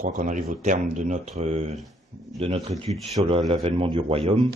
crois qu'on arrive au terme de notre étude sur l'avènement du royaume.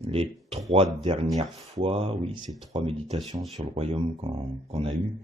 Les 3 dernières fois, oui, ces 3 méditations sur le royaume qu'on a eues,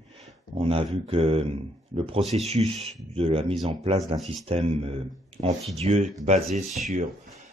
on a vu que le processus de la mise en place d'un système anti-Dieu basé sur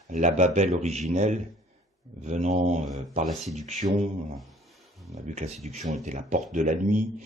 la Babel originelle, venant par la séduction, on a vu que la séduction était la porte de la nuit,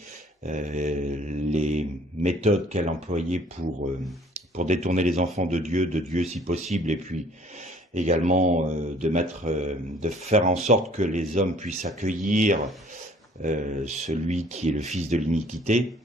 les méthodes qu'elle employait pour détourner les enfants de Dieu si possible, et puis également de faire en sorte que les hommes puissent accueillir celui qui est le fils de l'iniquité.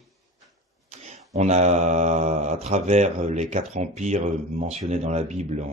On a, à travers les 4 empires mentionnés dans la Bible,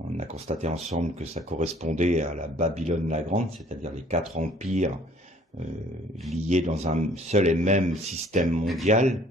on a constaté ensemble que ça correspondait à la Babylone la Grande, c'est-à-dire les 4 empires liés dans un seul et même système mondial.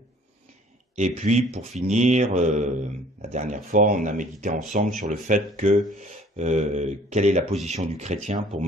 Et puis, pour finir, la dernière fois, on a médité ensemble sur le fait que quelle est la position du chrétien pour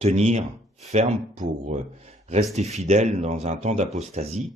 tenir ferme, pour rester fidèle dans un temps d'apostasie.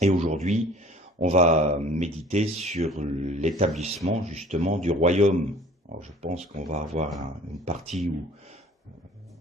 Et aujourd'hui, on va méditer sur l'établissement justement du royaume. Alors, je pense qu'on va avoir une partie où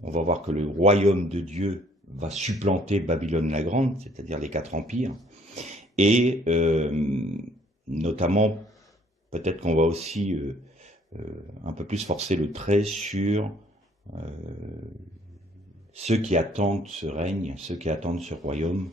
on va voir que le royaume de Dieu va supplanter Babylone la Grande, c'est-à-dire les 4 empires. Et notamment, peut-être qu'on va aussi un peu plus forcer le trait sur ceux qui attendent ce règne, ceux qui attendent ce royaume,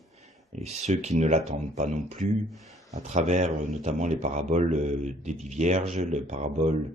et ceux qui ne l'attendent pas non plus, à travers notamment les paraboles des 10 vierges, les paraboles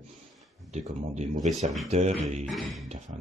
des mauvais serviteurs,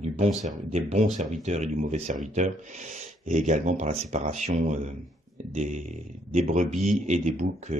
des bons serviteurs et du mauvais serviteur, et également par la séparation des brebis et des boucs.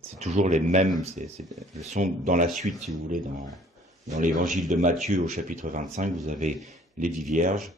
C'est toujours les mêmes, elles sont dans la suite, si vous voulez, dans l'évangile de Matthieu au chapitre 25, vous avez les 10 vierges,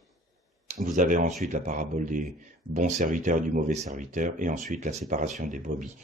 vous avez ensuite la parabole des bons serviteurs et du mauvais serviteur, et ensuite la séparation des brebis.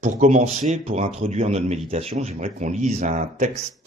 Pour commencer, pour introduire notre méditation, j'aimerais qu'on lise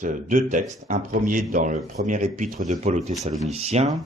deux textes, un premier dans le premier épître de Paul aux Thessaloniciens,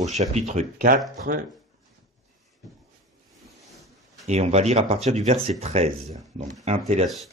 au chapitre 4, et on va lire à partir du verset 13. Donc 1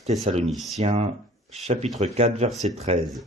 Thessaloniciens, chapitre 4, verset 13.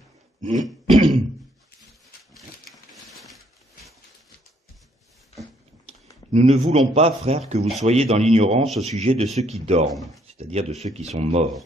Nous ne voulons pas, frères, que vous soyez dans l'ignorance au sujet de ceux qui dorment, c'est-à-dire de ceux qui sont morts,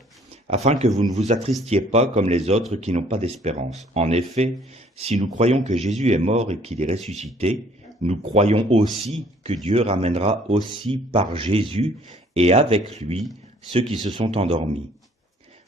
afin que vous ne vous attristiez pas comme les autres qui n'ont pas d'espérance. En effet, si nous croyons que Jésus est mort et qu'il est ressuscité, nous croyons aussi que Dieu ramènera aussi par Jésus et avec lui ceux qui se sont endormis.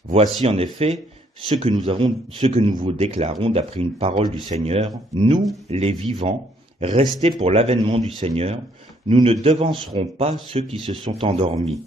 Voici en effet ce que nous vous déclarons d'après une parole du Seigneur, nous, les vivants, restés pour l'avènement du Seigneur, nous ne devancerons pas ceux qui se sont endormis,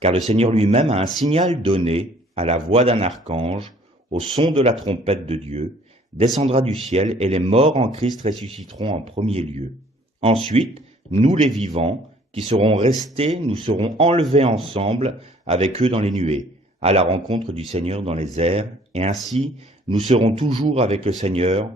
car le Seigneur lui-même a un signal donné à la voix d'un archange, au son de la trompette de Dieu, descendra du ciel, et les morts en Christ ressusciteront en premier lieu. Ensuite, nous les vivants, qui serons restés, nous serons enlevés ensemble avec eux dans les nuées, à la rencontre du Seigneur dans les airs, et ainsi nous serons toujours avec le Seigneur.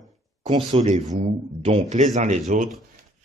Consolez-vous donc les uns les autres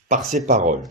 par ces paroles.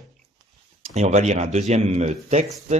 Et on va lire un deuxième texte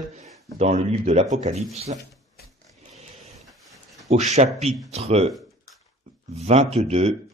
dans le livre de l'Apocalypse, au chapitre 22.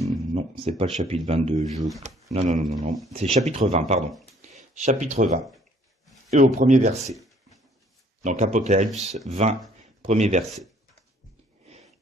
Non, c'est pas le chapitre 22. Non. C'est chapitre 20, pardon. Chapitre 20. Et au premier verset. Donc Apocalypse 20, premier verset.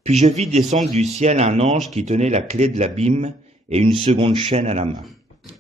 Puis je vis descendre du ciel un ange qui tenait la clé de l'abîme et une seconde chaîne à la main.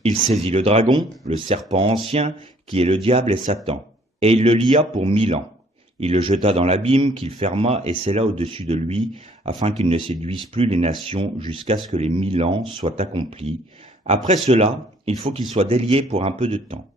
Il saisit le dragon, le serpent ancien, qui est le diable et Satan, et il le lia pour 1000 ans. Il le jeta dans l'abîme qu'il ferma et scella au-dessus de lui, afin qu'il ne séduise plus les nations jusqu'à ce que les 1000 ans soient accomplis. Après cela, il faut qu'il soit délié pour un peu de temps.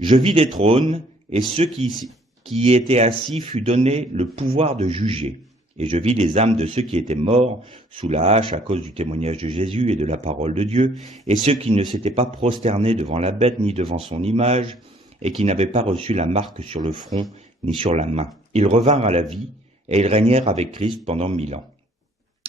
Je vis des trônes, et ceux qui y étaient assis fut donné le pouvoir de juger. Et je vis les âmes de ceux qui étaient morts sous la hache à cause du témoignage de Jésus et de la parole de Dieu, et ceux qui ne s'étaient pas prosternés devant la bête ni devant son image, et qui n'avaient pas reçu la marque sur le front ni sur la main. Ils revinrent à la vie, et ils régnèrent avec Christ pendant 1000 ans.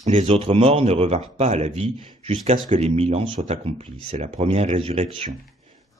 Les autres morts ne revinrent pas à la vie jusqu'à ce que les 1000 ans soient accomplis. C'est la première résurrection.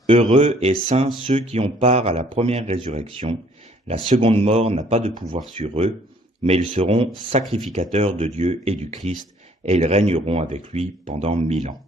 Heureux et saints ceux qui ont part à la première résurrection. La seconde mort n'a pas de pouvoir sur eux, mais ils seront sacrificateurs de Dieu et du Christ, et ils régneront avec lui pendant 1000 ans.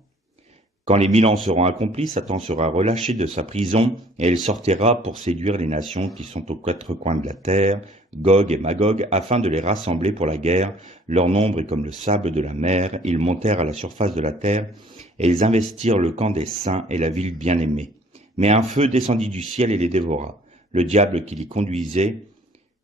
Quand les 1000 ans seront accomplis, Satan sera relâché de sa prison, et il sortira pour séduire les nations qui sont aux quatre coins de la terre, Gog et Magog, afin de les rassembler pour la guerre. Leur nombre est comme le sable de la mer. Ils montèrent à la surface de la terre, et ils investirent le camp des saints et la ville bien-aimée. Mais un feu descendit du ciel et les dévora. Le diable qui les conduisait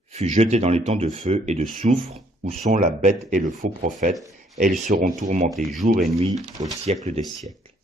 fut jeté dans les temps de feu et de soufre, où sont la bête et le faux prophète, et ils seront tourmentés jour et nuit au siècle des siècles.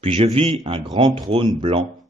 Puis je vis un grand trône blanc,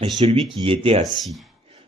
et celui qui y était assis.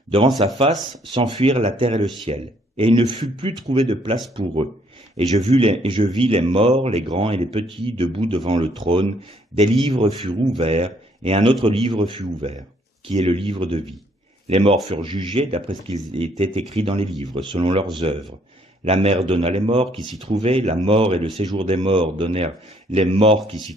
Devant sa face s'enfuirent la terre et le ciel, et il ne fut plus trouvé de place pour eux. Et je vis les morts, les grands et les petits, debout devant le trône. Des livres furent ouverts, et un autre livre fut ouvert, qui est le livre de vie. Les morts furent jugés d'après ce qui était écrit dans les livres, selon leurs œuvres. La mer donna les morts qui s'y trouvaient, la mort et le séjour des morts donnèrent les morts qui s'y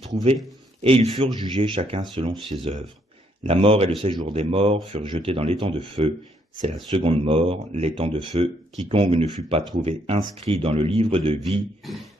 trouvaient, et ils furent jugés chacun selon ses œuvres. La mort et le séjour des morts furent jetés dans l'étang de feu. C'est la seconde mort, l'étang de feu. Quiconque ne fut pas trouvé inscrit dans le livre de vie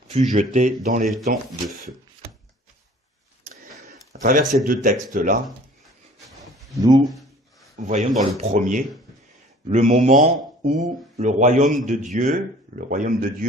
fut jeté dans l'étang de feu. À travers ces deux textes-là, nous voyons dans le premier le moment où le royaume de Dieu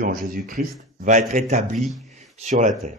en Jésus-Christ, va être établi sur la terre.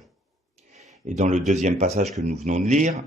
Et dans le deuxième passage que nous venons de lire,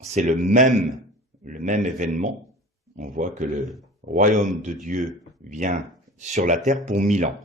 c'est le même événement. On voit que le royaume de Dieu vient sur la terre pour 1000 ans.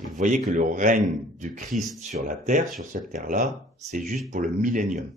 Et vous voyez que le règne du Christ sur la terre, sur cette terre-là, c'est juste pour le millénium.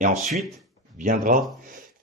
Et ensuite viendra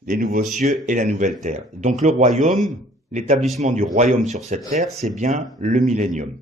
les nouveaux cieux et la nouvelle terre. Donc le royaume, l'établissement du royaume sur cette terre, c'est bien le millénium.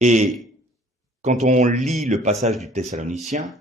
Et quand on lit le passage du Thessaloniciens,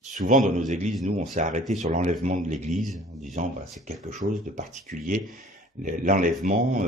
souvent dans nos églises, nous, on s'est arrêté sur l'enlèvement de l'église, en disant c'est quelque chose de particulier. L'enlèvement,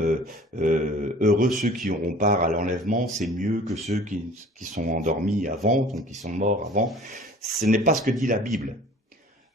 heureux ceux qui auront part à l'enlèvement, c'est mieux que ceux qui sont endormis avant, donc qui sont morts avant. Ce n'est pas ce que dit la Bible.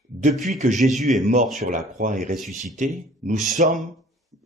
Depuis que Jésus est mort sur la croix et ressuscité, nous sommes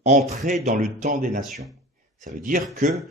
entrés dans le temps des nations. Ça veut dire que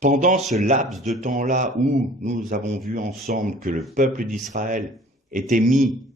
pendant ce laps de temps-là où nous avons vu ensemble que le peuple d'Israël était mis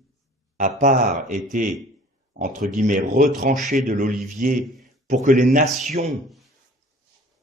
à part, était, entre guillemets, retranché de l'olivier pour que les nations,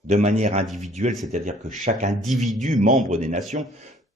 de manière individuelle, c'est-à-dire que chaque individu, membre des nations,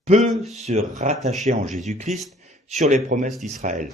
peut se rattacher en Jésus-Christ sur les promesses d'Israël.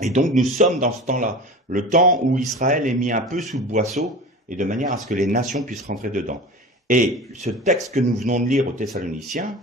Et donc nous sommes dans ce temps-là, le temps où Israël est mis un peu sous le boisseau, et de manière à ce que les nations puissent rentrer dedans. Et ce texte que nous venons de lire aux Thessaloniciens,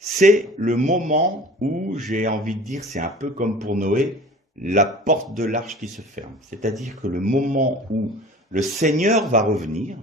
c'est le moment où, j'ai envie de dire, c'est un peu comme pour Noé, la porte de l'arche qui se ferme. C'est-à-dire que le moment où le Seigneur va revenir,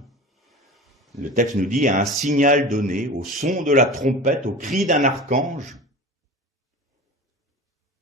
le texte nous dit, à un signal donné, au son de la trompette, au cri d'un archange,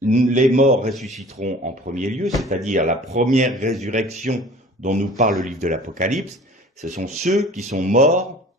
les morts ressusciteront en premier lieu, c'est-à-dire la première résurrection dont nous parle le livre de l'Apocalypse, ce sont ceux qui sont morts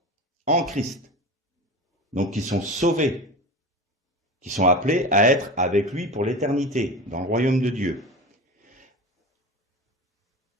en Christ, donc qui sont sauvés, qui sont appelés à être avec lui pour l'éternité, dans le royaume de Dieu.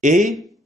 Et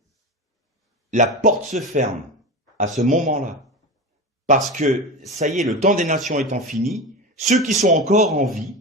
la porte se ferme à ce moment-là, parce que, ça y est, le temps des nations étant fini, ceux qui sont encore en vie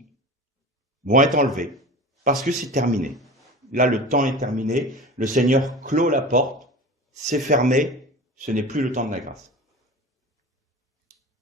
vont être enlevés, parce que c'est terminé. Là, le temps est terminé, le Seigneur clôt la porte, c'est fermé, ce n'est plus le temps de la grâce.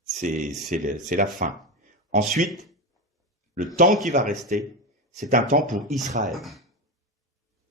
C'est la fin. Ensuite, le temps qui va rester, c'est un temps pour Israël.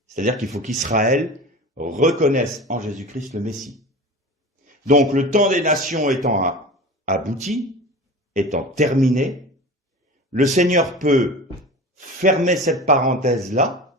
C'est-à-dire qu'il faut qu'Israël reconnaisse en Jésus-Christ le Messie. Donc, le temps des nations étant abouti, étant terminé, le Seigneur peut fermer cette parenthèse-là,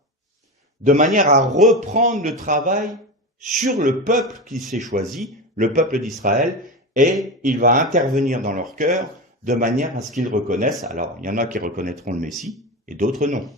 de manière à reprendre le travail sur le peuple qui s'est choisi, le peuple d'Israël, et il va intervenir dans leur cœur de manière à ce qu'ils reconnaissent. Alors, il y en a qui reconnaîtront le Messie, et d'autres non.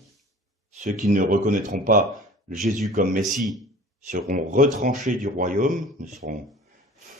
Ceux qui ne reconnaîtront pas Jésus comme Messie seront retranchés du royaume,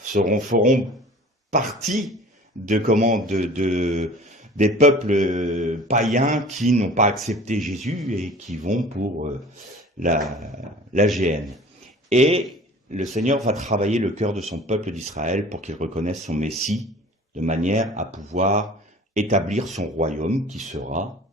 feront partie des peuples païens qui n'ont pas accepté Jésus et qui vont pour la géhenne. Et le Seigneur va travailler le cœur de son peuple d'Israël pour qu'il reconnaisse son Messie de manière à pouvoir établir son royaume qui sera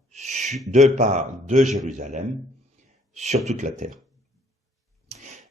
de part de Jérusalem sur toute la terre.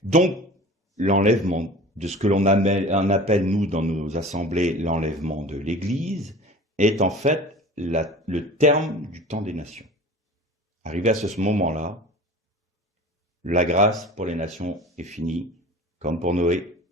Donc, l'enlèvement de ce que l'on appelle, nous, dans nos assemblées, l'enlèvement de l'Église, est en fait le terme du temps des nations. Arrivé à ce moment-là, la grâce pour les nations est finie, comme pour Noé.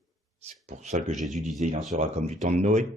C'est pour ça que Jésus disait, il en sera comme du temps de Noé.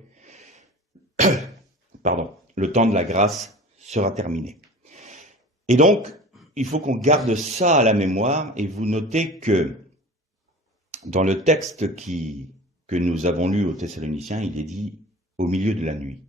Pardon, le temps de la grâce sera terminé. Et donc, il faut qu'on garde ça à la mémoire, et vous notez que dans le texte que nous avons lu aux Thessaloniciens, il est dit au milieu de la nuit.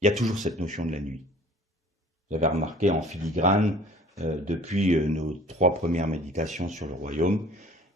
Il y a toujours cette notion de la nuit. Vous avez remarqué en filigrane, depuis nos 3 premières méditations sur le royaume,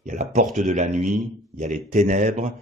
il y a la porte de la nuit, il y a les ténèbres.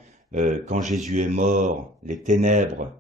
Quand Jésus est mort, les ténèbres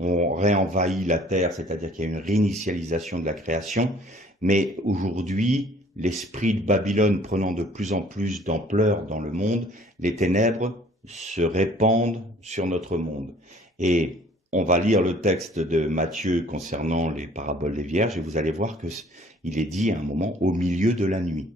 ont réenvahi la terre, c'est-à-dire qu'il y a une réinitialisation de la création. Mais aujourd'hui, l'esprit de Babylone prenant de plus en plus d'ampleur dans le monde, les ténèbres se répandent sur notre monde. Et on va lire le texte de Matthieu concernant les paraboles des vierges, et vous allez voir qu'il est dit à un moment au milieu de la nuit.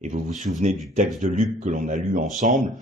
Et vous vous souvenez du texte de Luc que l'on a lu ensemble,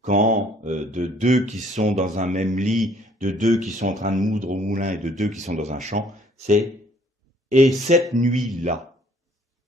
quand de 2 qui sont dans un même lit, de 2 qui sont en train de moudre au moulin et de 2 qui sont dans un champ, c'est « et cette nuit-là ».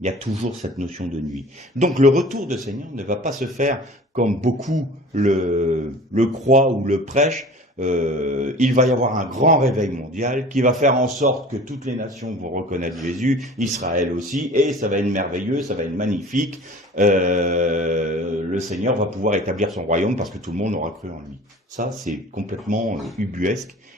Il y a toujours cette notion de nuit. Donc le retour du Seigneur ne va pas se faire comme beaucoup le croient ou le prêchent. Il va y avoir un grand réveil mondial qui va faire en sorte que toutes les nations vont reconnaître Jésus, Israël aussi, et ça va être merveilleux, ça va être magnifique. Le Seigneur va pouvoir établir son royaume parce que tout le monde aura cru en lui. Ça, c'est complètement ubuesque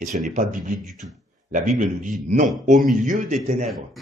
et ce n'est pas biblique du tout. La Bible nous dit non, au milieu des ténèbres,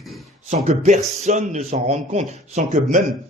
sans que personne ne s'en rende compte, sans que même,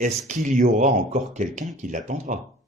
est-ce qu'il y aura encore quelqu'un qui l'attendra?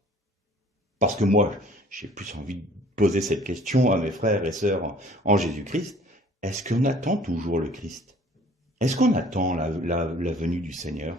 Parce que moi, j'ai plus envie de poser cette question à mes frères et sœurs en Jésus-Christ. Est-ce qu'on attend toujours le Christ? Est-ce qu'on attend la venue du Seigneur?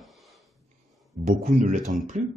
Beaucoup ne l'attendent plus.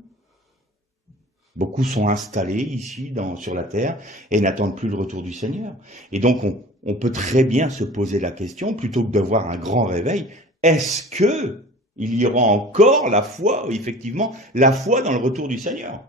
Beaucoup sont installés ici sur la terre et n'attendent plus le retour du Seigneur. Et donc on peut très bien se poser la question, plutôt que d'avoir un grand réveil, est-ce que il y aura encore la foi, effectivement, la foi dans le retour du Seigneur?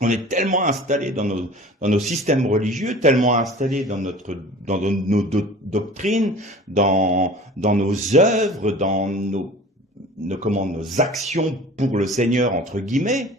On est tellement installés dans nos systèmes religieux, tellement installés dans nos doctrines, dans nos œuvres, dans nos actions pour le Seigneur, entre guillemets,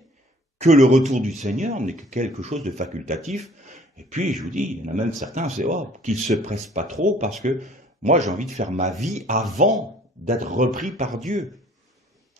que le retour du Seigneur n'est que quelque chose de facultatif. Et puis, je vous dis, il y en a même certains, c'est qu'ils se pressent pas trop, parce que moi, j'ai envie de faire ma vie avant d'être repris par Dieu.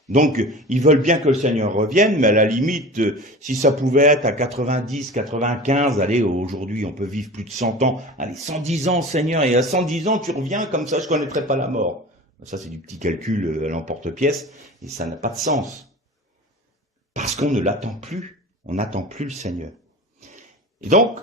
Donc, ils veulent bien que le Seigneur revienne, mais à la limite, si ça pouvait être à 90, 95, allez, aujourd'hui, on peut vivre plus de 100 ans, allez, 110 ans, Seigneur, et à 110 ans, tu reviens, comme ça, je connaîtrai pas la mort. Ça, c'est du petit calcul à l'emporte-pièce, et ça n'a pas de sens. Parce qu'on ne l'attend plus, on n'attend plus le Seigneur. Et donc,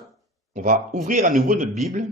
on va ouvrir à nouveau notre Bible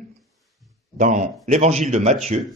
dans l'évangile de Matthieu,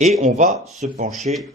et on va se pencher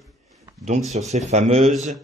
donc sur ces fameuses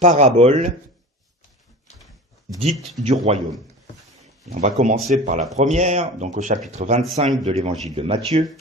paraboles dites du royaume. Et on va commencer par la première, donc au chapitre 25 de l'évangile de Matthieu.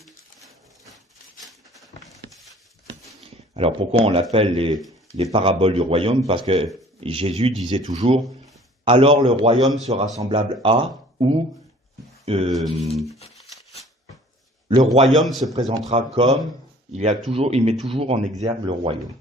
Alors pourquoi on l'appelle les paraboles du royaume? Parce que Jésus disait toujours « Alors le royaume sera semblable à » ou le royaume se présentera comme, il met toujours en exergue le royaume.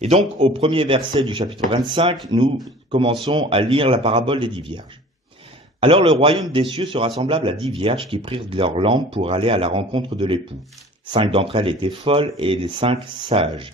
Et donc, au premier verset du chapitre 25, nous commençons à lire la parabole des 10 vierges. « Alors le royaume des cieux sera semblable à 10 vierges qui prirent leurs lampes pour aller à la rencontre de l'époux. 5 d'entre elles étaient folles et les 5 sages.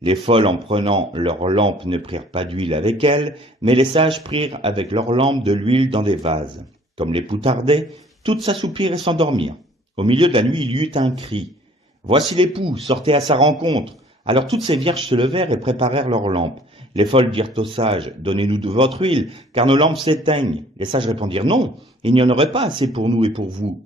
Les folles, en prenant leurs lampes, ne prirent pas d'huile avec elles, mais les sages prirent avec leurs lampes de l'huile dans des vases. Comme l'époux tardait, toutes s'assoupirent et s'endormirent. Au milieu de la nuit, il y eut un cri. « Voici l'époux, sortez à sa rencontre !» Alors toutes ces vierges se levèrent et préparèrent leurs lampes. Les folles dirent aux sages, donnez-nous de votre huile, car nos lampes s'éteignent. Les sages répondirent, non, il n'y en aurait pas assez pour nous et pour vous.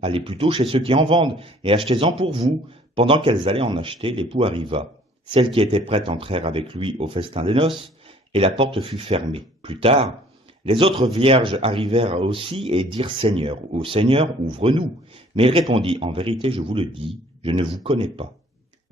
Allez plutôt chez ceux qui en vendent, et achetez-en pour vous. Pendant qu'elles allaient en acheter, l'époux arriva. Celles qui étaient prêtes entrèrent avec lui au festin des noces, et la porte fut fermée. Plus tard, les autres vierges arrivèrent aussi et dirent, Seigneur, ô Seigneur, ouvre-nous. Mais il répondit, en vérité, je vous le dis, je ne vous connais pas.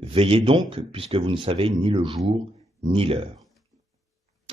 Veillez donc, puisque vous ne savez ni le jour, ni l'heure.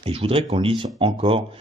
Et je voudrais qu'on lise encore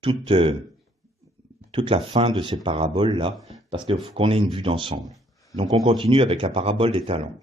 toute la fin de ces paraboles-là, parce qu'on ait une vue d'ensemble. Donc on continue avec la parabole des talents.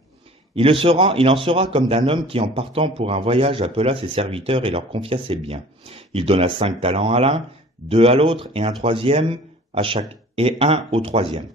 Il en sera comme d'un homme qui, en partant pour un voyage, appela ses serviteurs et leur confia ses biens. Il donna 5 talents à l'un, 2 à l'autre, et un au troisième,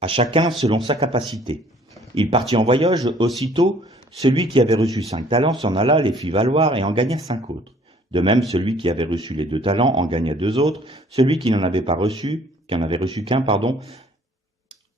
à chacun selon sa capacité. Il partit en voyage, aussitôt, celui qui avait reçu 5 talents s'en alla, les fit valoir et en gagna 5 autres. De même, celui qui avait reçu les 2 talents en gagna 2 autres. Celui qui n'en avait reçu qu'un,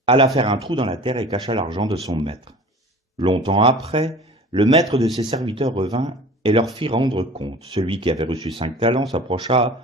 alla faire un trou dans la terre et cacha l'argent de son maître. Longtemps après, le maître de ses serviteurs revint et leur fit rendre compte. Celui qui avait reçu 5 talents s'approcha,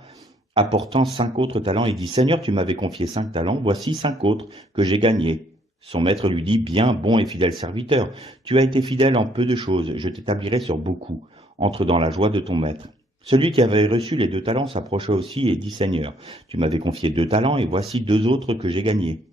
apportant 5 autres talents, et dit, Seigneur, tu m'avais confié 5 talents, voici 5 autres que j'ai gagnés. Son maître lui dit, bien, bon et fidèle serviteur, tu as été fidèle en peu de choses, je t'établirai sur beaucoup. Entre dans la joie de ton maître. Celui qui avait reçu les 2 talents s'approcha aussi et dit, Seigneur, tu m'avais confié 2 talents, et voici 2 autres que j'ai gagnés.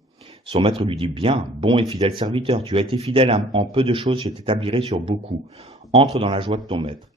Son maître lui dit, bien, bon et fidèle serviteur, tu as été fidèle en peu de choses, je t'établirai sur beaucoup. Entre dans la joie de ton maître.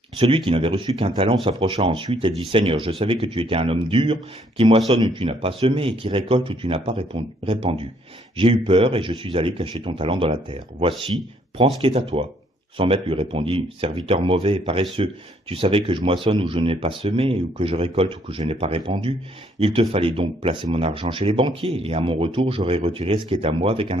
Celui qui n'avait reçu qu'un talent s'approcha ensuite et dit, Seigneur, je savais que tu étais un homme dur, qui moissonne où tu n'as pas semé et qui récolte où tu n'as pas répandu. J'ai eu peur et je suis allé cacher ton talent dans la terre. Voici, prends ce qui est à toi. Son maître lui répondit, serviteur mauvais et paresseux, tu savais que je moissonne où je n'ai pas semé, ou que je récolte où que je n'ai pas répandu. Il te fallait donc placer mon argent chez les banquiers, et à mon retour j'aurais retiré ce qui est à moi avec un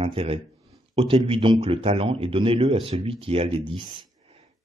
intérêt. Ôtez-lui donc le talent et donnez-le à celui qui a les 10.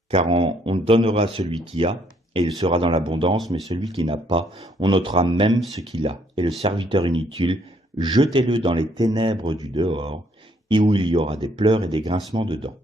Car on donnera à celui qui a, et il sera dans l'abondance, mais celui qui n'a pas, on ôtera même ce qu'il a. Et le serviteur inutile, jetez-le dans les ténèbres du dehors, et où il y aura des pleurs et des grincements de dents.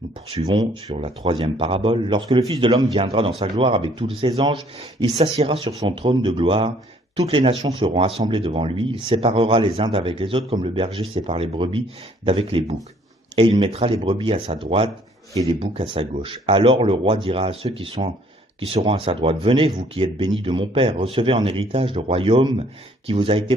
Nous poursuivons sur la 3e parabole. Lorsque le Fils de l'homme viendra dans sa gloire avec tous ses anges, il s'assiera sur son trône de gloire. Toutes les nations seront assemblées devant lui. Il séparera les uns d'avec les autres comme le berger sépare les brebis d'avec les boucs. Et il mettra les brebis à sa droite et les boucs à sa gauche. Alors le roi dira à ceux qui seront à sa droite, venez, vous qui êtes bénis de mon Père, recevez en héritage le royaume qui vous a été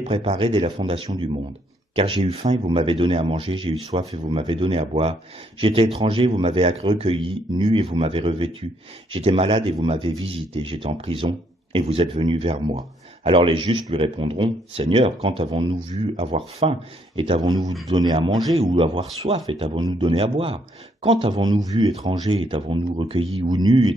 préparé dès la fondation du monde. Car j'ai eu faim et vous m'avez donné à manger, j'ai eu soif et vous m'avez donné à boire. J'étais étranger, vous m'avez recueilli, nu et vous m'avez revêtu. J'étais malade et vous m'avez visité, j'étais en prison et vous êtes venu vers moi. Alors les justes lui répondront, Seigneur, quand avons-nous vu avoir faim et t'avons-nous donné à manger, ou avoir soif et t'avons-nous donné à boire? Quand avons-nous vu étranger et t'avons-nous recueilli, ou nu et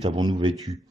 t'avons-nous vêtu?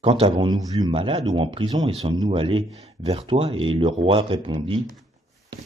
Quand avons-nous vu malade ou en prison et sommes-nous allés vers toi? Et le roi répondit,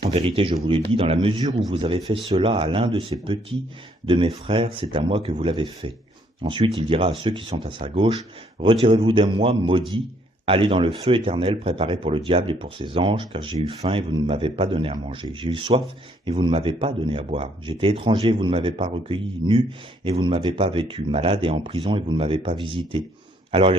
en vérité, je vous le dis, dans la mesure où vous avez fait cela à l'un de ces petits de mes frères, c'est à moi que vous l'avez fait. Ensuite, il dira à ceux qui sont à sa gauche, retirez-vous de moi, maudits, allez dans le feu éternel préparé pour le diable et pour ses anges, car j'ai eu faim et vous ne m'avez pas donné à manger. J'ai eu soif et vous ne m'avez pas donné à boire. J'étais étranger et vous ne m'avez pas recueilli, nu et vous ne m'avez pas vêtu, malade et en prison et vous ne m'avez pas visité. Alors ils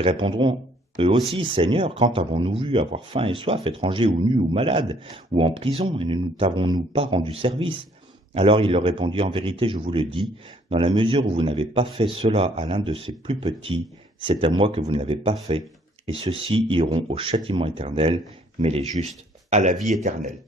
répondront, eux aussi, Seigneur, quand avons-nous vu avoir faim et soif, étrangers ou nus ou malades, ou en prison, et ne t'avons-nous pas rendu service? Alors il leur répondit, en vérité, je vous le dis, dans la mesure où vous n'avez pas fait cela à l'un de ces plus petits, c'est à moi que vous ne l'avez pas fait, et ceux-ci iront au châtiment éternel, mais les justes à la vie éternelle.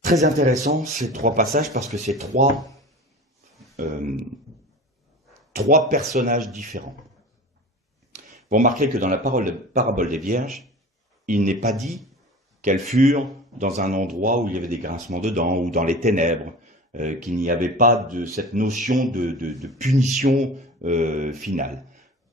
Très intéressant ces 3 passages, parce que c'est trois personnages différents. Vous remarquez que dans la parabole des Vierges, il n'est pas dit qu'elles furent dans un endroit où il y avait des grincements de dents ou dans les ténèbres, qu'il n'y avait pas de cette notion de punition finale.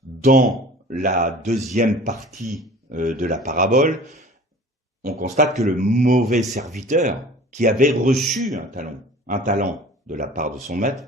Dans la 2e partie de la parabole, on constate que le mauvais serviteur qui avait reçu un talent de la part de son maître,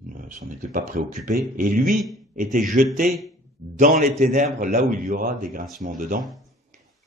ne s'en était pas préoccupé, et lui était jeté dans les ténèbres, là où il y aura des grincements de dents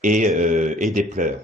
et des pleurs.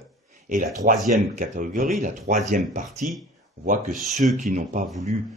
Et la 3e catégorie, la 3e partie, on voit que ceux qui n'ont pas voulu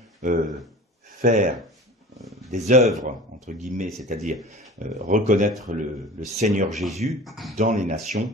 faire des œuvres, entre guillemets, c'est-à-dire reconnaître le Seigneur Jésus dans les nations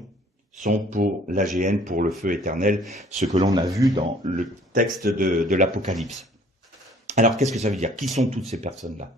sont pour l'AGN, pour le feu éternel, ce que l'on a vu dans le texte de l'Apocalypse. Alors, qu'est-ce que ça veut dire? Qui sont toutes ces personnes-là?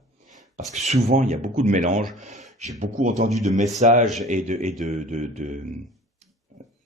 Parce que souvent, il y a beaucoup de mélanges. J'ai beaucoup entendu de messages et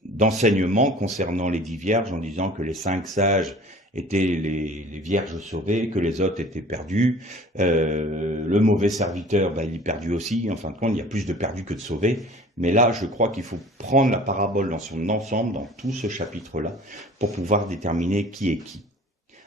d'enseignements concernant les 10 vierges en disant que les 5 sages étaient les vierges sauvées, que les autres étaient perdus. Le mauvais serviteur, il est perdu aussi. En fin de compte, il y a plus de perdus que de sauvés. Mais là, je crois qu'il faut prendre la parabole dans son ensemble, dans tout ce chapitre-là, pour pouvoir déterminer qui est qui.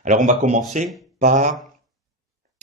Alors, on va commencer par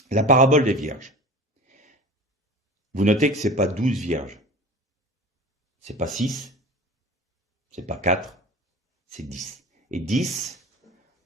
la parabole des vierges. Vous notez que c'est pas 12 vierges. C'est pas 6. C'est pas 4. C'est 10. Et 10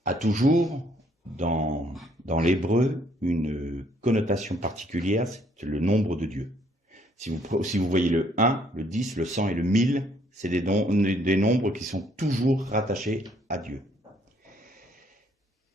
a toujours, dans l'hébreu, une connotation particulière, c'est le nombre de Dieu. Si vous voyez le 1, le 10, le 100 et le 1000, c'est des nombres qui sont toujours rattachés à Dieu.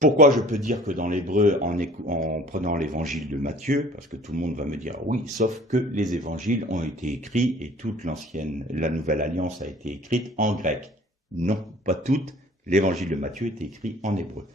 Pourquoi je peux dire que dans l'hébreu, en prenant l'évangile de Matthieu, parce que tout le monde va me dire oui, sauf que les évangiles ont été écrits et toute la Nouvelle Alliance a été écrite en grec. Non, pas toutes. L'évangile de Matthieu était écrit en hébreu.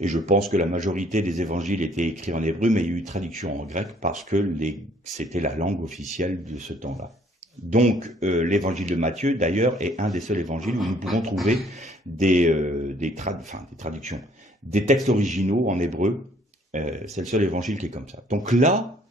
Et je pense que la majorité des évangiles étaient écrits en hébreu, mais il y a eu traduction en grec parce que c'était la langue officielle de ce temps-là. Donc, l'évangile de Matthieu, d'ailleurs, est un des seuls évangiles où nous pouvons trouver des traductions, des textes originaux en hébreu. C'est le seul évangile qui est comme ça. Donc là,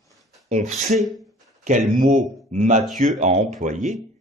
on sait quel mot Matthieu a employé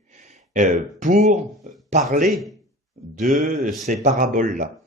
pour parler de ces paraboles-là.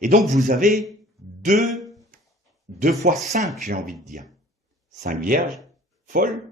Et donc, vous avez deux fois 5, j'ai envie de dire. 5 vierges folles,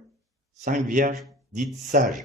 5 vierges dites sages.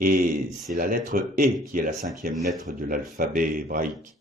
Et c'est la lettre E qui est la 5e lettre de l'alphabet hébraïque.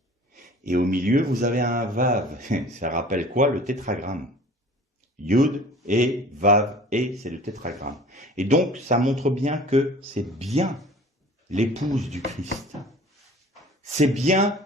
Et au milieu, vous avez un Vav. Ça rappelle quoi? Le tétragramme. Yud et Vav, et c'est le tétragramme. Et donc, ça montre bien que c'est bien l'épouse du Christ. C'est bien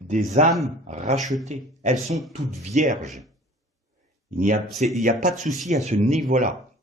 des âmes rachetées. Elles sont toutes vierges. Il n'y a pas de souci à ce niveau-là.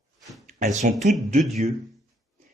Elles sont toutes de Dieu.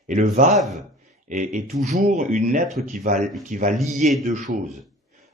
Et le Vav est toujours une lettre qui va lier deux choses.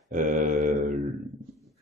Le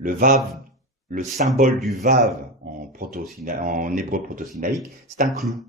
Vav, le symbole du Vav en hébreu proto-sinaïque, c'est un clou.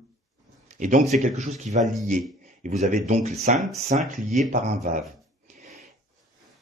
Et donc c'est quelque chose qui va lier. Et vous avez donc 5 liés par un Vav.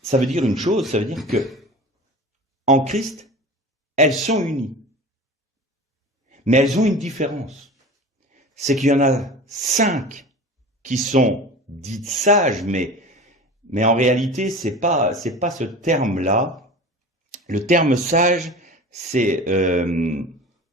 Ça veut dire une chose, ça veut dire que en Christ, elles sont unies. Mais elles ont une différence. C'est qu'il y en a 5 qui sont dites sages, mais en réalité, c'est pas ce terme-là. Le terme sage, c'est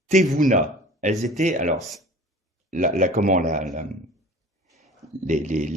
tevuna. Elles étaient, alors, les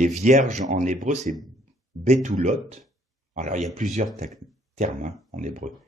vierges en hébreu, c'est betulot. Alors, il y a plusieurs termes en hébreu.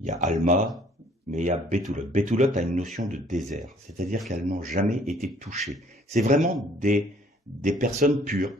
Il y a Alma, mais il y a Betulot. Betulot a une notion de désert, c'est-à-dire qu'elles n'ont jamais été touchées. C'est vraiment des personnes pures.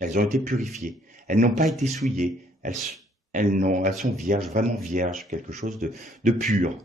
Elles ont été purifiées. Elles n'ont pas été souillées. Elles sont vierges, vraiment vierges, quelque chose de pur.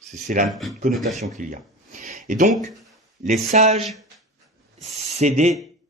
C'est la connotation qu'il y a. Et donc, les sages, c'est des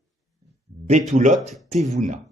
Betulot Tevuna.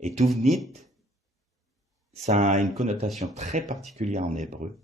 Et Tuvnit, ça a une connotation très particulière en hébreu.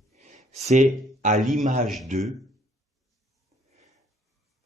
C'est à l'image d'eux.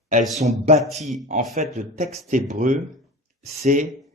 Elles sont bâties. En fait, le texte hébreu, c'est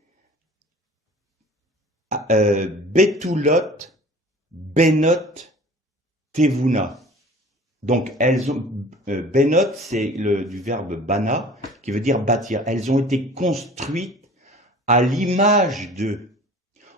Betulot, Benot, Tevuna. Donc, elles ont Benot, c'est du verbe bana, qui veut dire bâtir. Elles ont été construites à l'image d'eux,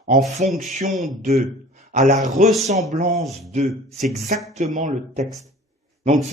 en fonction d'eux, à la ressemblance d'eux. C'est exactement le texte. Donc,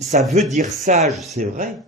ça veut dire sage, c'est vrai,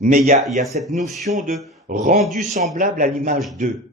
mais il y a cette notion de rendu semblable à l'image d'eux.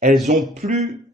Elles ont pu,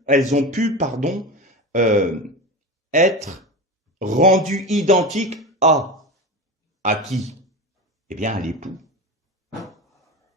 être rendues identiques à qui? Eh bien, à l'époux.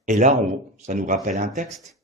Et là, ça nous rappelle un texte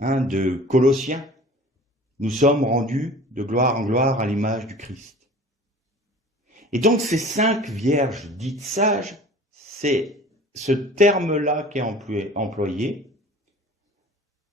de Colossiens. Nous sommes rendus de gloire en gloire à l'image du Christ. Et donc, ces 5 vierges dites sages, c'est ce terme-là qui est employé,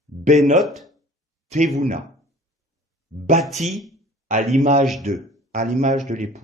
Benot Tevuna, bâti à l'image de l'époux.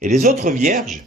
Et les autres vierges,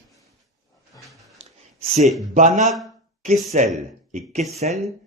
c'est Bana Kessel. Et Kessel,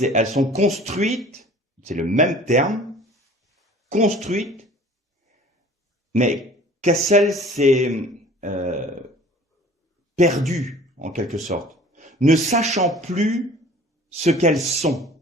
elles sont construites, c'est le même terme, construites, mais Kessel, c'est perdu, en quelque sorte, ne sachant plus ce qu'elles sont.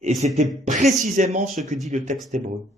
Et c'était précisément ce que dit le texte hébreu.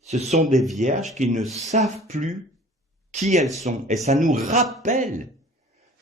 Ce sont des vierges qui ne savent plus qui elles sont. Et ça nous rappelle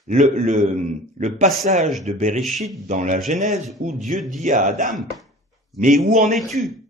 le passage de Bereshit dans la Genèse où Dieu dit à Adam, « Mais où en es-tu?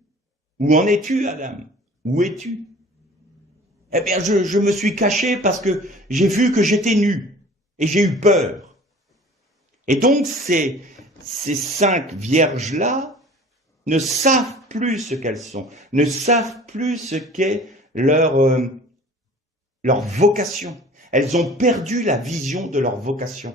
Où en es-tu, Adam? Où es-tu » Eh bien, je me suis caché parce que j'ai vu que j'étais nu et j'ai eu peur. Et donc, ces 5 vierges-là ne savent plus ce qu'elles sont, ne savent plus ce qu'est leur vocation. Elles ont perdu la vision de leur vocation.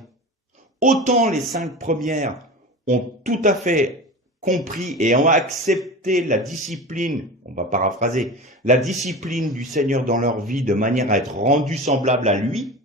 Autant les 5 premières ont tout à fait compris et ont accepté la discipline, on va paraphraser, la discipline du Seigneur dans leur vie de manière à être rendus semblables à lui,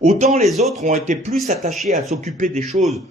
autant les autres ont été plus attachés à s'occuper des choses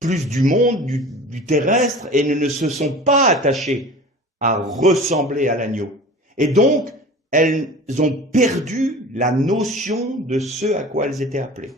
plus du monde, du terrestre, et ne se sont pas attachés à ressembler à l'agneau. Et donc, elles ont perdu la notion de ce à quoi elles étaient appelées.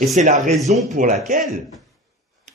Et c'est la raison pour laquelle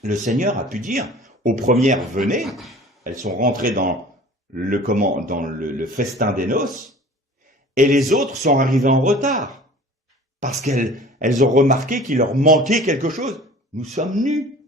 le Seigneur a pu dire aux premières, venez, elles sont rentrées dans le festin des noces, et les autres sont arrivées en retard, parce qu'elles ont remarqué qu'il leur manquait quelque chose. Nous sommes nus.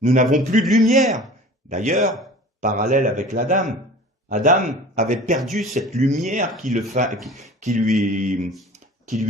Nous n'avons plus de lumière. D'ailleurs, parallèle avec l'Adam, Adam avait perdu cette lumière qui lui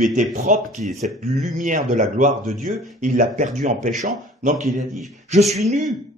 était propre, cette lumière de la gloire de Dieu. Il l'a perdue en péchant. Donc il a dit, je suis nu.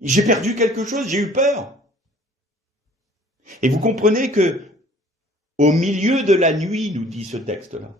J'ai perdu quelque chose, j'ai eu peur. Et vous comprenez que au milieu de la nuit, nous dit ce texte-là,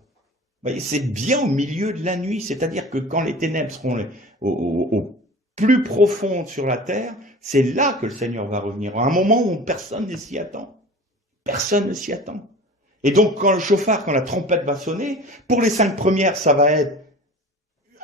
c'est bien au milieu de la nuit, c'est-à-dire que quand les ténèbres seront au plus profond sur la terre, c'est là que le Seigneur va revenir, à un moment où personne ne s'y attend. Personne ne s'y attend. Et donc quand le chauffard, quand la trompette va sonner, pour les 5 premières, ça va être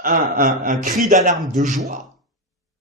un cri d'alarme de joie,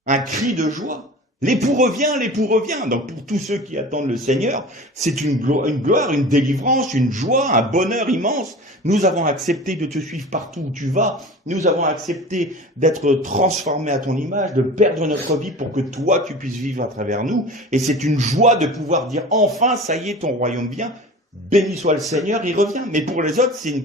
un cri de joie. L'époux revient, l'époux revient. Donc pour tous ceux qui attendent le Seigneur, c'est une gloire, une délivrance, une joie, un bonheur immense. Nous avons accepté de te suivre partout où tu vas. Nous avons accepté d'être transformés à ton image, de perdre notre vie pour que toi tu puisses vivre à travers nous. Et c'est une joie de pouvoir dire enfin, ça y est, ton royaume vient. Béni soit le Seigneur, il revient. Mais pour les autres, c'est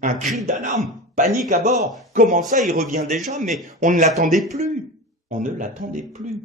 un cri d'alarme, panique à bord. Comment ça, il revient déjà? Mais on ne l'attendait plus. On ne l'attendait plus.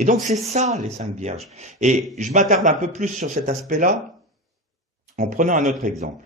Et donc c'est ça les 5 vierges. Et je m'attarde un peu plus sur cet aspect-là en prenant un autre exemple.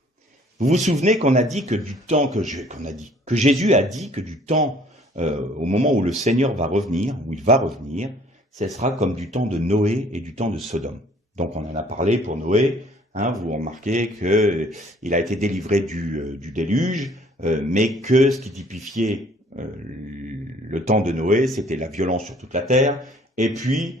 Vous vous souvenez qu'on a dit que du temps que Jésus a dit que du temps au moment où le Seigneur va revenir, où il va revenir, ce sera comme du temps de Noé et du temps de Sodome. Donc on en a parlé pour Noé. Vous remarquez que il a été délivré du déluge, mais que ce qui typifiait le temps de Noé, c'était la violence sur toute la terre, et puis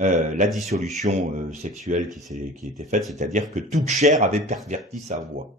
la dissolution sexuelle qui était faite, c'est-à-dire que toute chair avait perverti sa voie.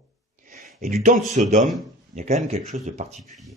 Et du temps de Sodome, il y a quand même quelque chose de particulier.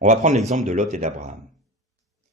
On va prendre l'exemple de Lot et d'Abraham.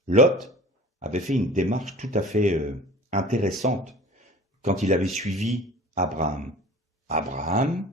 Lot avait fait une démarche tout à fait intéressante quand il avait suivi Abraham. Abraham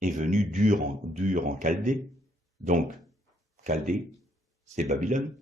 est venu dur en Chaldée, donc Chaldée, c'est Babylone.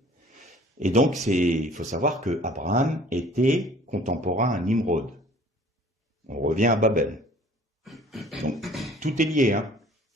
Et donc, il faut savoir que Abraham était contemporain à Nimrod. On revient à Babel. Donc, tout est lié,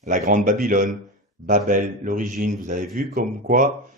La grande Babylone, Babel, l'origine, vous avez vu comme quoi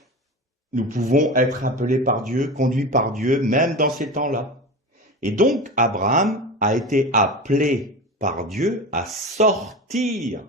nous pouvons être appelés par Dieu, conduits par Dieu, même dans ces temps-là. Et donc, Abraham a été appelé par Dieu à sortir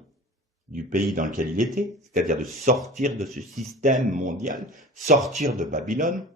du pays dans lequel il était, c'est-à-dire de sortir de ce système mondial, sortir de Babylone.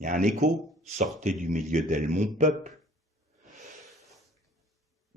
Il y a un écho, sortez du milieu d'elle, mon peuple,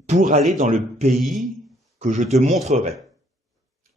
pour aller dans le pays que je te montrerai.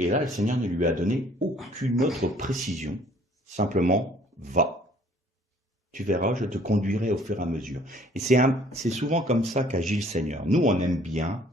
Et là, le Seigneur ne lui a donné aucune autre précision. Simplement, va. Tu verras, je te conduirai au fur et à mesure. Et c'est souvent comme ça qu'agit le Seigneur. Nous, on aime bien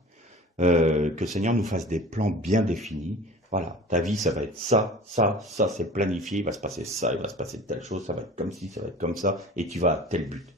que le Seigneur nous fasse des plans bien définis. Voilà, ta vie, ça va être ça, ça, ça, c'est planifié, il va se passer ça, il va se passer telle chose, ça va être comme ci, ça va être comme ça, et tu vas à tel but.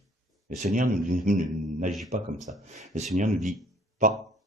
Le Seigneur n'agit pas comme ça. Le Seigneur nous dit, pas.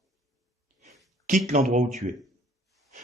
Quitte l'endroit où tu es.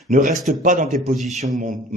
Ne reste pas dans tes positions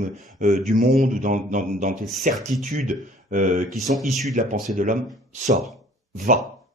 du monde ou dans tes certitudes qui sont issues de la pensée de l'homme. Sors, va.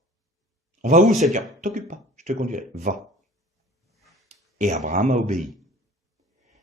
On va où, Seigneur? T'occupe pas, je te conduirai. Va. Et Abraham a obéi.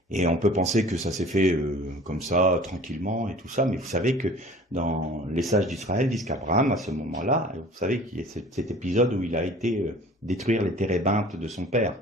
Et on peut penser que ça s'est fait comme ça, tranquillement et tout ça, mais vous savez que dans les sages d'Israël disent qu'Abraham, à ce moment-là, vous savez qu'il y a cet épisode où il a été détruire les térébintes de son père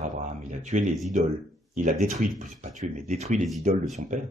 Abraham. Il a tué les idoles. Il a détruit, pas tué, mais détruit les idoles de son père,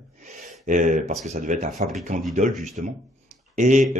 parce que ça devait être un fabricant d'idoles, justement. Et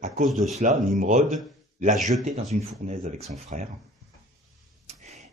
à cause de cela, Nimrod l'a jeté dans une fournaise avec son frère.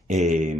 Et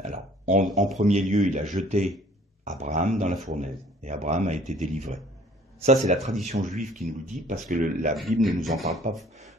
alors, en premier lieu, il a jeté Abraham dans la fournaise. Et Abraham a été délivré. Ça, c'est la tradition juive qui nous le dit, parce que la Bible ne nous en parle pas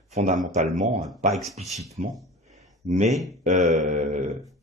fondamentalement, pas explicitement, mais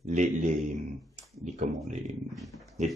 les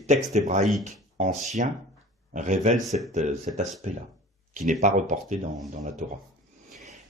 textes hébraïques anciens révèlent cet aspect-là, qui n'est pas reporté dans la Torah.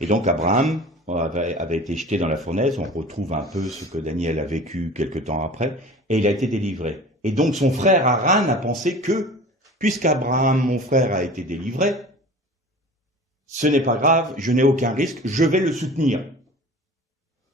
Et donc Abraham avait été jeté dans la fournaise, on retrouve un peu ce que Daniel a vécu quelque temps après, et il a été délivré. Et donc son frère Haran a pensé que, puisqu'Abraham, mon frère, a été délivré, ce n'est pas grave, je n'ai aucun risque, je vais le soutenir.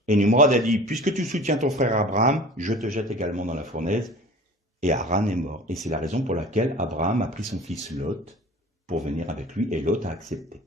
Et Nimrod a dit, puisque tu soutiens ton frère Abraham, je te jette également dans la fournaise. Et Haran est mort. Et c'est la raison pour laquelle Abraham a pris son fils Lot pour venir avec lui, et Lot a accepté.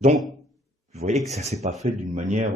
Donc, vous voyez que ça s'est pas fait d'une manière...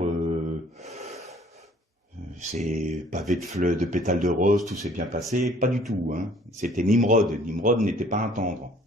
c'est pavé de pétales de rose, tout s'est bien passé, pas du tout. Hein. C'était Nimrod. Nimrod n'était pas un tendre.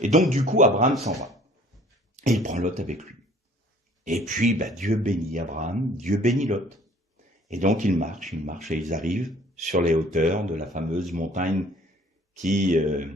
Et donc, du coup, Abraham s'en va. Et il prend Lot avec lui. Et puis, Dieu bénit Abraham, Dieu bénit Lot. Et donc, ils marchent, et ils arrivent sur les hauteurs de la fameuse montagne qui est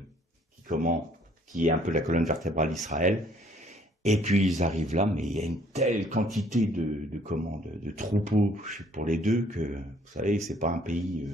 un peu la colonne vertébrale d'Israël. Et puis, ils arrivent là, mais il y a une telle quantité de troupeaux pour les deux que, vous savez, c'est pas un pays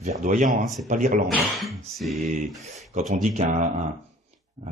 verdoyant, hein, c'est pas l'Irlande. Hein. C'est quand on dit qu'un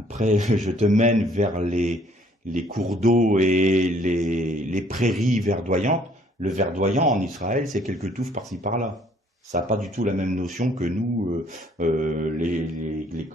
pré, je te mène vers les cours d'eau et les prairies verdoyantes, le verdoyant en Israël, c'est quelques touffes par-ci par-là. Ça n'a pas du tout la même notion que nous, les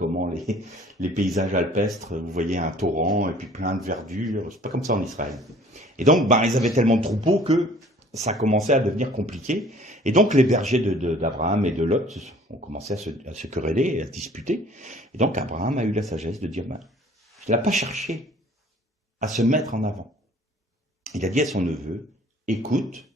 paysages alpestres. Vous voyez un torrent et puis plein de verdure. C'est pas comme ça en Israël. Et donc, ils avaient tellement de troupeaux que ça commençait à devenir compliqué. Et donc, les bergers d'Abraham et de Lot ont commencé à se quereller et à se disputer. Et donc, Abraham a eu la sagesse de dire, il n'a pas cherché à se mettre en avant. Il a dit à son neveu, écoute,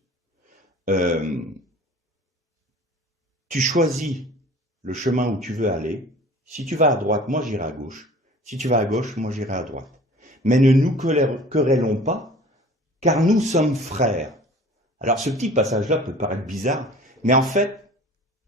tu choisis le chemin où tu veux aller. Si tu vas à droite, moi j'irai à gauche. Si tu vas à gauche, moi j'irai à droite. Mais ne nous querellons pas, car nous sommes frères. Alors ce petit passage-là peut paraître bizarre, mais en fait,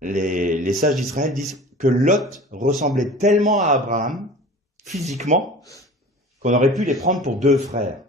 les sages d'Israël disent que Lot ressemblait tellement à Abraham, physiquement, qu'on aurait pu les prendre pour deux frères.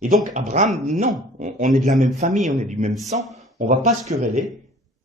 Et donc Abraham, non, on est de la même famille, on est du même sang, on va pas se quereller,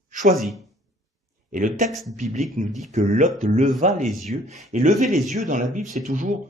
choisis. Et le texte biblique nous dit que Lot leva les yeux. Et lever les yeux dans la Bible, c'est toujours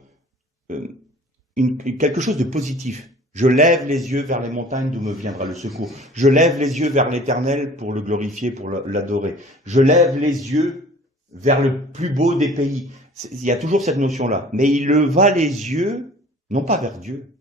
quelque chose de positif. Je lève les yeux vers les montagnes d'où me viendra le secours. Je lève les yeux vers l'Éternel pour le glorifier, pour l'adorer. Je lève les yeux vers le plus beau des pays. Il y a toujours cette notion-là. Mais il leva les yeux, non pas vers Dieu.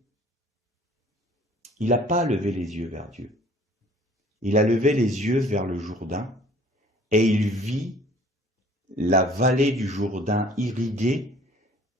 Il n'a pas levé les yeux vers Dieu. Il a levé les yeux vers le Jourdain. Et il vit la vallée du Jourdain irriguée.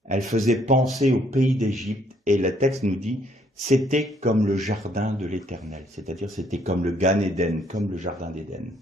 Elle faisait penser au pays d'Égypte. Et le texte nous dit, c'était comme le jardin de l'Éternel. C'est-à-dire, c'était comme le Gan Éden, comme le jardin d'Éden.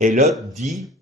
Et Lot dit,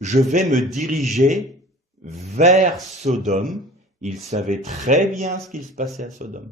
je vais me diriger vers Sodome. Il savait très bien ce qui se passait à Sodome.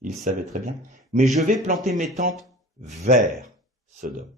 Il savait très bien. Mais je vais planter mes tentes vers Sodome.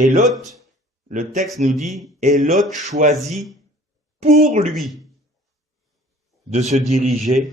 Et Lot, le texte nous dit, et Lot choisit pour lui de se diriger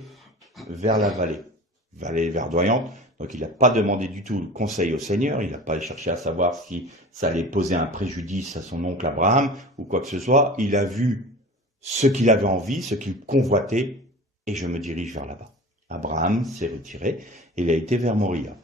vers la vallée verdoyante. Donc il n'a pas demandé du tout le conseil au Seigneur, il n'a pas cherché à savoir si ça allait poser un préjudice à son oncle Abraham ou quoi que ce soit. Il a vu ce qu'il avait envie, ce qu'il convoitait, et je me dirige vers là-bas. Abraham s'est retiré, et il a été vers Moria.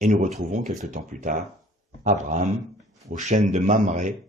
Et nous retrouvons quelque temps plus tard Abraham au chêne de Mamré,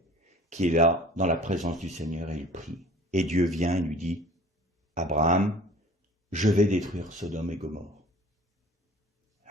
qui est là dans la présence du Seigneur, et il prie. Et Dieu vient et lui dit, Abraham, je vais détruire Sodome et Gomorrhe.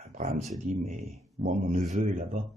Abraham se dit, mais moi mon neveu est là-bas.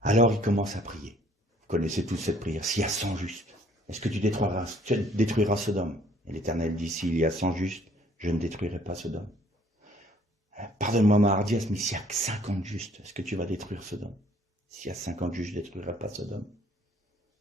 Alors il commence à prier. Vous connaissez tous cette prière. S'il y a 100 justes, est-ce que tu détruiras Sodome? Et l'Éternel dit, s'il y a 100 justes, je ne détruirai pas Sodome. Pardonne-moi ma hardiesse, mais s'il y a 50 justes, est-ce que tu vas détruire Sodome? S'il y a 50 justes, je ne détruirai pas Sodome.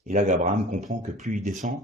Et là, Abraham comprend que plus il descend,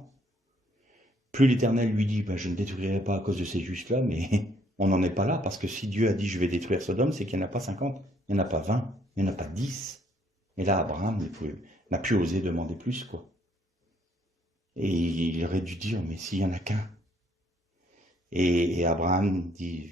plus l'Éternel lui dit, je ne détruirai pas à cause de ces justes-là, mais on n'en est pas là, parce que si Dieu a dit, je vais détruire Sodome, c'est qu'il n'y en a pas 50, il n'y en a pas 20, il n'y en a pas 10. Et là, Abraham n'a plus osé demander plus, quoi. Et il aurait dû dire, mais s'il n'y en a qu'un. Et Abraham dit,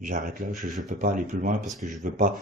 j'arrête là, je ne peux pas aller plus loin, parce que je ne veux pas,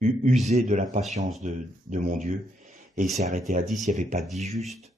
user de la patience de mon Dieu. Et il s'est arrêté à 10, il n'y avait pas 10 justes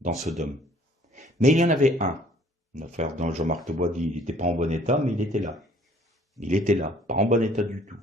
dans Sodome. Mais il y en avait un. Notre frère Jean-Marc Taubois dit qu'il n'était pas en bon état, mais il était là. Il était là, pas en bon état du tout.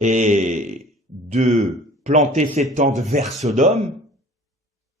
Et de planter ses tentes vers Sodome,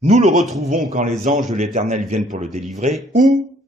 nous le retrouvons quand les anges de l'Éternel viennent pour le délivrer. Où?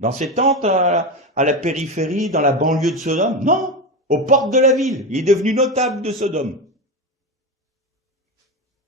Dans ses tentes à la périphérie, dans la banlieue de Sodome? Non, aux portes de la ville. Il est devenu notable de Sodome.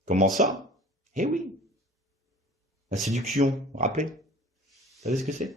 Comment ça? Eh oui. La séduction, vous vous rappelez? Vous savez ce que c'est?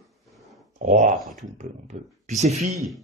Oh, après tout, on peut. Puis ses filles.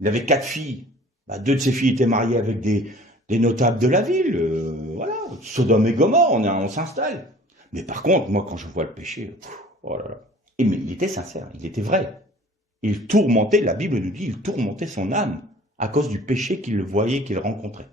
Il avait 4 filles. 2 de ses filles étaient mariées avec des notables de la ville. Voilà. Sodome et Gomorrhe, on s'installe. Mais par contre, moi, quand je vois le péché, oh là là. Mais il était sincère, il était vrai. Il tourmentait, la Bible nous dit, il tourmentait son âme à cause du péché qu'il voyait, qu'il rencontrait.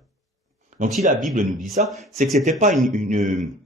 Donc si la Bible nous dit ça, c'est que c'était pas une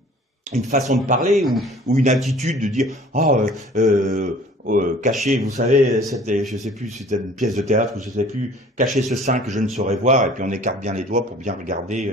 façon de parler ou une attitude de dire cacher, vous savez, je sais plus, c'était une pièce de théâtre, je sais plus, cacher ce sein que je ne saurais voir, et puis on écarte bien les doigts pour bien regarder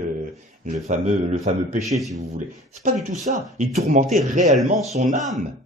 le fameux péché, si vous voulez. C'est pas du tout ça. Il tourmentait réellement son âme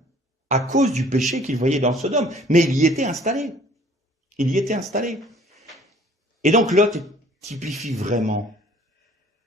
à cause du péché qu'il voyait dans Sodome. Mais il y était installé. Il y était installé. Et donc Lot typifie vraiment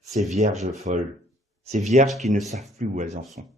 ces vierges folles, ces vierges qui ne savent plus où elles en sont.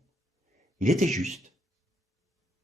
Il était juste.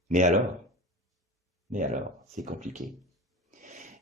Mais alors, c'est compliqué.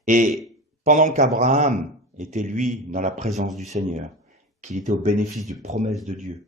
Et pendant qu'Abraham était, lui, dans la présence du Seigneur, qu'il était au bénéfice des promesses de Dieu,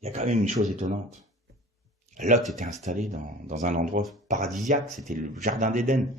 il y a quand même une chose étonnante. Lot était installé dans un endroit paradisiaque, c'était le jardin d'Éden.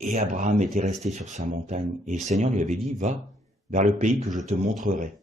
Et Abraham était resté sur sa montagne. Et le Seigneur lui avait dit, va vers le pays que je te montrerai.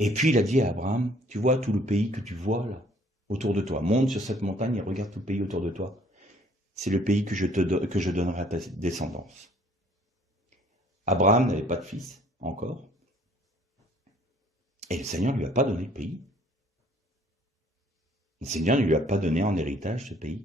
Et puis il a dit à Abraham, tu vois tout le pays que tu vois là, autour de toi. Monte sur cette montagne et regarde tout le pays autour de toi. C'est le pays que je donnerai à ta descendance. Abraham n'avait pas de fils encore. Et le Seigneur ne lui a pas donné le pays. Le Seigneur ne lui a pas donné en héritage ce pays.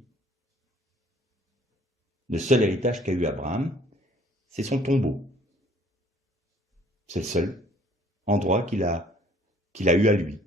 Le seul héritage qu'a eu Abraham, c'est son tombeau. C'est le seul endroit qu'il a eu à lui.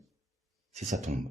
C'est sa tombe.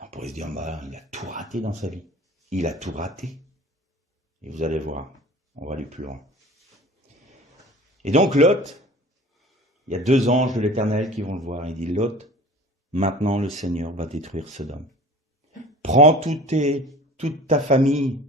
On pourrait se dire, il a tout raté dans sa vie. Il a tout raté. Et vous allez voir, on va aller plus loin. Et donc Lot, il y a 2 anges de l'Éternel qui vont le voir. Il dit, Lot, maintenant le Seigneur va détruire Sodome. Prends toute ta famille,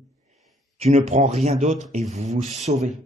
tu ne prends rien d'autre et vous vous sauvez.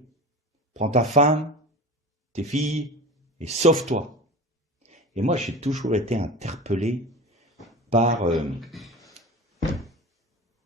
Prends ta femme, tes filles et sauve-toi. Et moi, j'ai toujours été interpellé par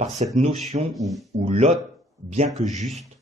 cette notion où Lot, bien que juste,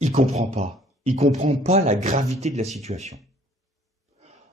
il comprend pas. Il comprend pas la gravité de la situation.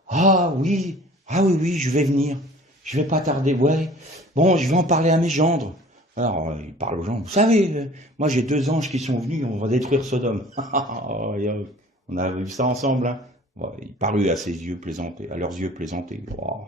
Ah oui, je vais venir. Je vais pas tarder, ouais. Bon, je vais en parler à mes gendres. Alors, il parle aux gens, vous savez, moi j'ai 2 anges qui sont venus, on va détruire Sodome. On a vu ça ensemble, hein. Ouais, il parut à ses yeux plaisanter, à leurs yeux plaisanter. Oh,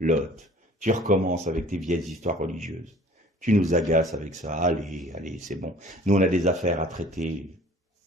Lot, tu recommences avec tes vieilles histoires religieuses. Tu nous agaces avec ça. Allez, allez, c'est bon. Nous, on a des affaires à traiter.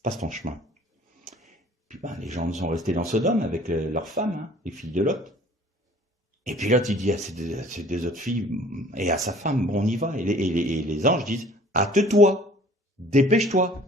Passe ton chemin. Puis ben, les gens sont restés dans Sodome avec leurs femmes, hein, les filles de Lot. Et puis Lot, il dit à ses 2 autres filles et à sa femme, bon, on y va. Et les anges disent, hâte-toi, dépêche-toi.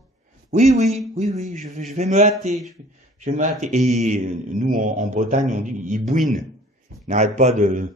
Oui, oui, oui, oui, je vais me hâter, je vais me hâter. Et nous, en Bretagne, on dit, il bouine. Il n'arrête pas de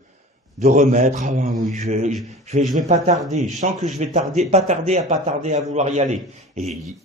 remettre, ah ben oui, je vais pas tarder. Je sens que je vais pas tarder à vouloir y aller. Et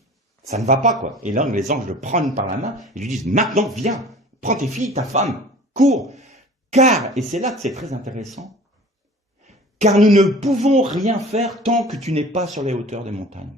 ça ne va pas, quoi. Et là, les anges le prennent par la main et lui disent, maintenant, viens, prends tes filles, ta femme, cours. Car, et c'est là que c'est très intéressant, car nous ne pouvons rien faire tant que tu n'es pas sur les hauteurs des montagnes.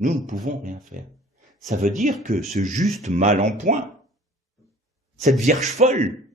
Nous ne pouvons rien faire. Ça veut dire que ce juste mal en point, cette vierge folle,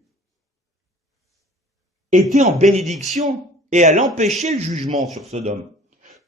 était en bénédiction et elle empêchait le jugement sur Sodome.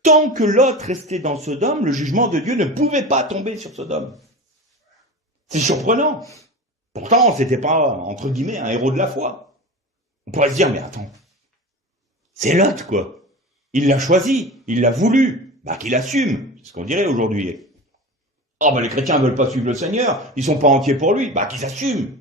Tant que Lot restait dans Sodome, le jugement de Dieu ne pouvait pas tomber sur Sodome. C'est surprenant. Pourtant, c'était pas, entre guillemets, un héros de la foi. On pourrait se dire, mais attends, c'est Lot, quoi. Il l'a choisi, il l'a voulu, bah qu'il assume, c'est ce qu'on dirait aujourd'hui. Oh, bah les chrétiens veulent pas suivre le Seigneur, ils sont pas entiers pour lui, bah qu'ils assument.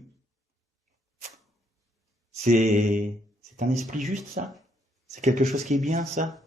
C'est un esprit juste, ça. C'est quelque chose qui est bien, ça.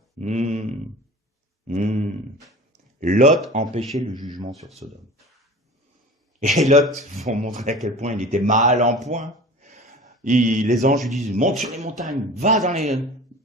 Lot empêchait le jugement sur Sodome. Et Lot, pour montrer à quel point il était mal en point, les anges lui disent, monte sur les montagnes, va dans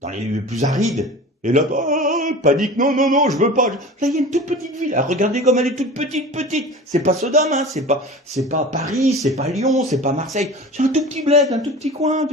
les lieux plus arides. Et Lot, oh, panique, non, non, non, je veux pas. Là, il y a une toute petite ville. Ah, regardez comme elle est toute petite, petite. C'est pas Sodome, hein, c'est pas Paris, c'est pas Lyon, c'est pas Marseille. C'est un tout petit bled, un tout petit coin.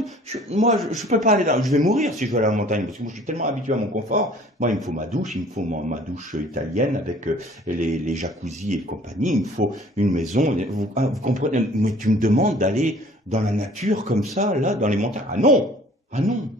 Moi, je peux pas aller là. Je vais mourir si je vais aller à la montagne, parce que moi, je suis tellement habitué à mon confort. Moi, il me faut ma douche, il me faut ma douche italienne avec les jacuzzis et compagnie. Il me faut une maison. Vous comprenez? Mais tu me demandes d'aller dans la nature comme ça, là, dans les montagnes. Ah non! Ah non!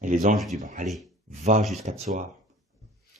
Et les anges disent, bon, allez, va jusqu'à Tsoar.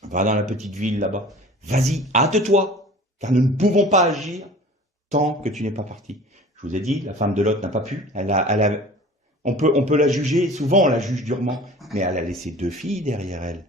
Va dans la petite ville là-bas. Vas-y, hâte-toi, car nous ne pouvons pas agir tant que tu n'es pas parti. Je vous ai dit, la femme de Lot n'a pas pu. On peut la juger, souvent on la juge durement, mais elle a laissé 2 filles derrière elle.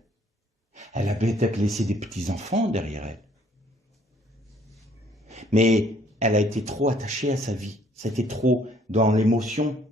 Elle a peut-être laissé des petits-enfants derrière elle. Mais elle a été trop attachée à sa vie. C'était trop dans l'émotion.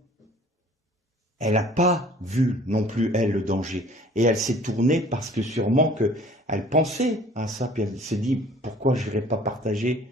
Elle n'a pas vu non plus, elle, le danger. Et elle s'est tournée parce que sûrement qu'elle pensait à ça. Puis elle s'est dit, pourquoi je n'irais pas partager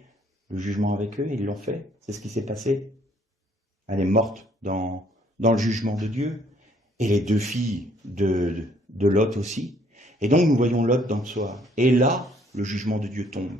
le jugement avec eux? Et ils l'ont fait. C'est ce qui s'est passé. Elle est morte dans le jugement de Dieu. Et les 2 filles de Lot aussi. Et donc nous voyons Lot dans le soir. Et là, le jugement de Dieu tombe.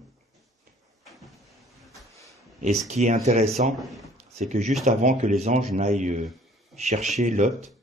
Et ce qui est intéressant, c'est que juste avant que les anges n'aillent chercher Lot,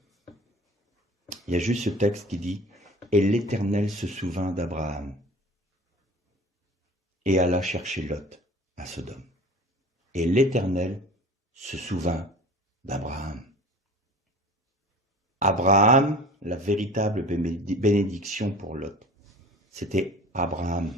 il y a juste ce texte qui dit « Et l'Éternel se souvint d'Abraham et alla chercher Lot à Sodome. » Et l'Éternel se souvint d'Abraham. Abraham, la véritable bénédiction pour Lot, c'était Abraham.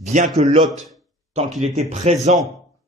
Bien que Lot, tant qu'il était présent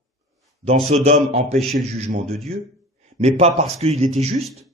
dans Sodome, empêchait le jugement de Dieu, mais pas parce qu'il était juste,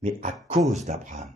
mais à cause d'Abraham.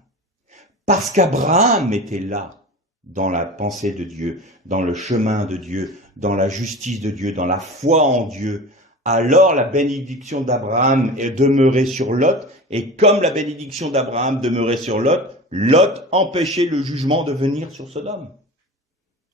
Parce qu'Abraham était là, dans la pensée de Dieu, dans le chemin de Dieu, dans la justice de Dieu, dans la foi en Dieu, alors la bénédiction d'Abraham est demeurée sur Lot, et comme la bénédiction d'Abraham demeurait sur Lot, Lot empêchait le jugement de venir sur Sodome.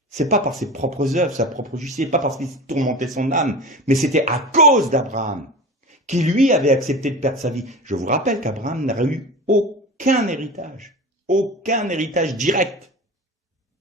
C'est pas par ses propres œuvres, sa propre justice, pas parce qu'il tourmentait son âme, mais c'était à cause d'Abraham, qui lui avait accepté de perdre sa vie. Je vous rappelle qu'Abraham n'aurait eu aucun héritage direct.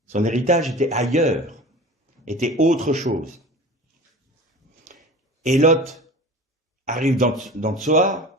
Son héritage était ailleurs, était autre chose. Et Lot arrive dans Tsoar,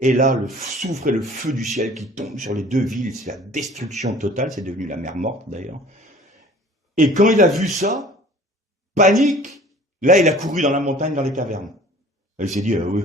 et là, le soufre et le feu du ciel qui tombent sur les 2 villes, c'est la destruction totale, c'est devenu la mer morte d'ailleurs. Et quand il a vu ça, panique, là il a couru dans la montagne, dans les cavernes. Il s'est dit, oui,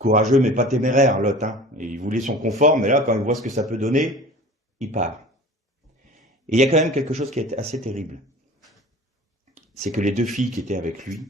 Courageux, mais pas téméraire, Lot. Hein. Et il voulait son confort, mais là, quand il voit ce que ça peut donner, il part. Et il y a quand même quelque chose qui est assez terrible. C'est que les 2 filles qui étaient avec lui,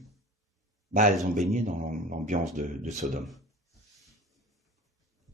elles ont baigné dans l'ambiance de Sodome.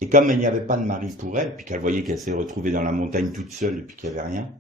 Et comme il n'y avait pas de mari pour elle, puis qu'elle voyait qu'elle s'est retrouvée dans la montagne toute seule et puis qu'il n'y avait rien,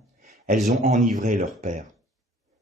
elles ont enivré leur père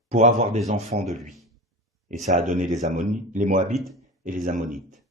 pour avoir des enfants de lui. Et ça a donné les Moabites et les Ammonites.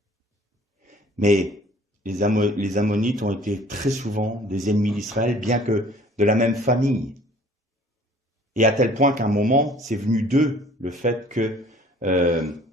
Mais les Ammonites ont été très souvent des ennemis d'Israël, bien que de la même famille. Et à tel point qu'à un moment, c'est venu d'eux le fait que,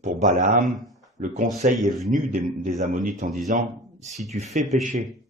pour Balaam, le conseil est venu des Ammonites en disant, si tu fais pécher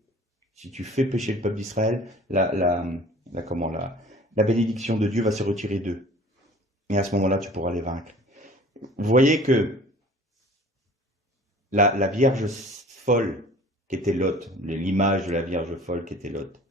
le peuple d'Israël, la bénédiction de Dieu va se retirer d'eux. Et à ce moment-là, tu pourras les vaincre. Vous voyez que la Vierge folle qui était Lot, l'image de la Vierge folle qui était Lot,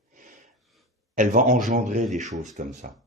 elle va engendrer des choses comme ça.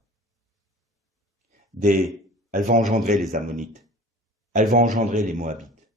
Elle va engendrer les Ammonites. Elle va engendrer les Moabites.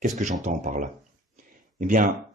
Qu'est-ce que j'entends par là? Eh bien,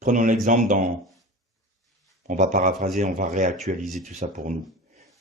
prenons l'exemple on va paraphraser, on va réactualiser tout ça pour nous.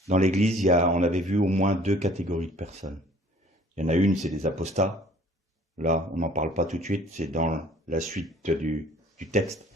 Dans l'Église, on avait vu au moins 2 catégories de personnes. Il y en a une, c'est des apostats. Là, on n'en parle pas tout de suite, c'est dans la suite du texte.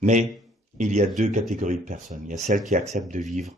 Mais il y a 2 catégories de personnes. Il y a celles qui acceptent de vivre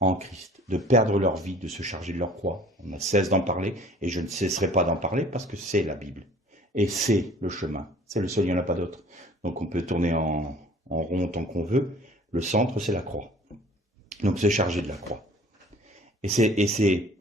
en Christ, de perdre leur vie, de se charger de leur croix. On ne cesse d'en parler, et je ne cesserai pas d'en parler parce que c'est la Bible. Et c'est le chemin. C'est le seul, il n'y en a pas d'autre. Donc on peut tourner en rond tant qu'on veut. Le centre, c'est la croix. Donc c'est chargé de la croix. Et ces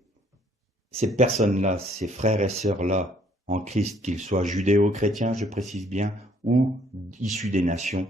personnes-là, ces frères et sœurs-là, en Christ, qu'ils soient judéo-chrétiens, je précise bien, ou issus des nations,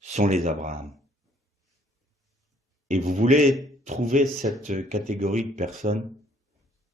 sont les Abraham. Et vous voulez trouver cette catégorie de personnes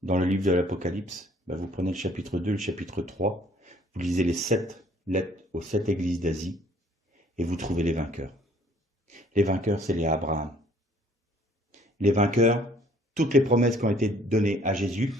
dans le livre de l'Apocalypse, vous prenez le chapitre 2, le chapitre 3, vous lisez les 7 lettres aux 7 églises d'Asie, et vous trouvez les vainqueurs. Les vainqueurs, c'est les Abraham. Les vainqueurs, toutes les promesses qui ont été données à Jésus,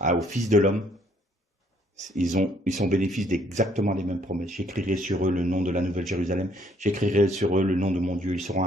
au Fils de l'homme, ils sont bénéfices d'exactement les mêmes promesses. J'écrirai sur eux le nom de la Nouvelle Jérusalem. J'écrirai sur eux le nom de mon Dieu. Ils seront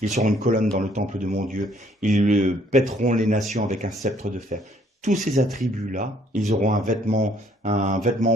ils seront une colonne dans le temple de mon Dieu. Ils pèteront les nations avec un sceptre de fer. Tous ces attributs-là, ils auront un vêtement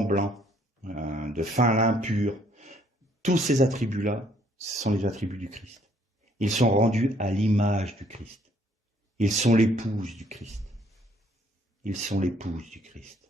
blanc, de fin lin pur. Tous ces attributs-là, ce sont les attributs du Christ. Ils sont rendus à l'image du Christ. Ils sont l'épouse du Christ. Ils sont l'épouse du Christ.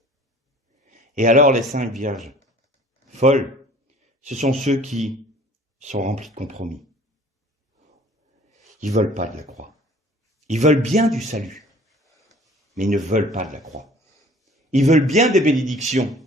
Et alors les 5 vierges folles, ce sont ceux qui sont remplis de compromis. Ils veulent pas de la croix. Ils veulent bien du salut, mais ils ne veulent pas de la croix. Ils veulent bien des bénédictions,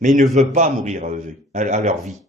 mais ils ne veulent pas mourir à leur vie.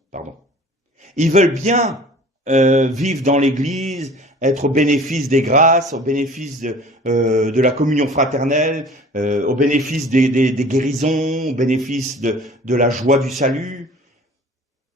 Ils veulent bien vivre dans l'Église, être au bénéfice des grâces, au bénéfice de la communion fraternelle, au bénéfice des guérisons, au bénéfice de la joie du salut.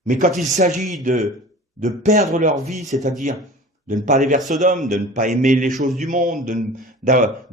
Mais quand il s'agit de perdre leur vie, c'est-à-dire de ne pas aller vers Sodome, de ne pas aimer les choses du monde, de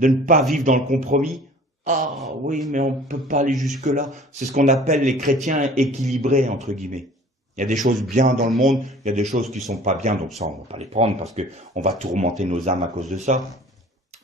ne pas vivre dans le compromis, ah oui, mais on ne peut pas aller jusque-là. C'est ce qu'on appelle les chrétiens équilibrés, entre guillemets. Il y a des choses bien dans le monde, il y a des choses qui sont pas bien, donc ça, on va pas les prendre parce que on va tourmenter nos âmes à cause de ça.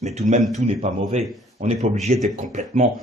Mais tout de même, tout n'est pas mauvais. On n'est pas obligé d'être complètement,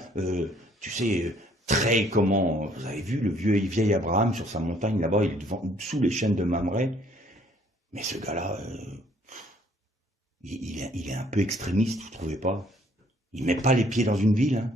très comment... Vous avez vu le vieil Abraham sur sa montagne là-bas, il est sous les chaînes de Mamré. Mais ce gars-là, il est un peu extrémiste, vous trouvez pas? Il met pas les pieds dans une ville. Hein.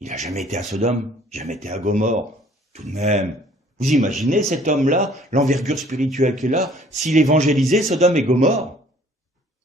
Il a jamais été à Sodome, jamais été à Gomorrhe. Tout de même... Vous imaginez cet homme-là, l'envergure spirituelle qu'il a, s'il évangélisait Sodome et Gomorre?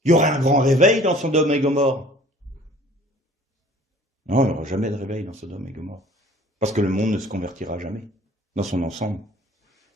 Il y aurait un grand réveil dans Sodome et Gomorre. Non, il n'y aura jamais de réveil dans Sodome et Gomorre. Parce que le monde ne se convertira jamais, dans son ensemble.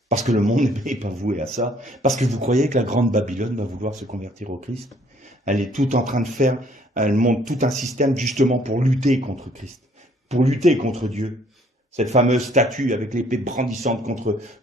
Parce que le monde n'est pas voué à ça. Parce que vous croyez que la grande Babylone va vouloir se convertir au Christ? Elle est tout en train de faire, elle monte tout un système justement pour lutter contre Christ, pour lutter contre Dieu. Cette fameuse statue avec l'épée brandissante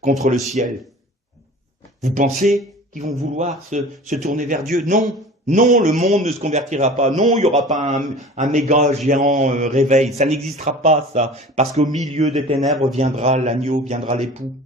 contre le ciel. Vous pensez qu'ils vont vouloir se tourner vers Dieu? Non, Non, le monde ne se convertira pas. Non, il n'y aura pas un méga géant réveil. Ça n'existera pas, ça. Parce qu'au milieu des ténèbres viendra l'agneau, viendra l'époux.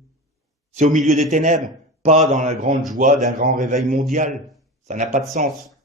C'est au milieu des ténèbres, pas dans la grande joie d'un grand réveil mondial. Ça n'a pas de sens.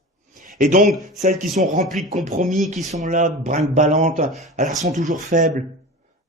Et donc, celles qui sont remplies de compromis, qui sont là, brinque-ballantes, elles sont toujours faibles.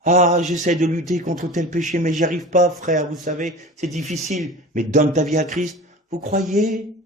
Ah, j'essaie de lutter contre tel péché, mais j'y arrive pas, frère, vous savez, c'est difficile. Mais donne ta vie à Christ. Vous croyez?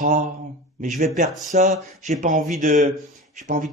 Ah, mais je vais perdre ça, j'ai pas envie de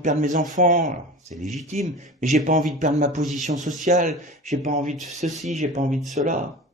perdre mes enfants. Alors, c'est légitime, mais j'ai pas envie de perdre ma position sociale, j'ai pas envie de ceci, j'ai pas envie de cela.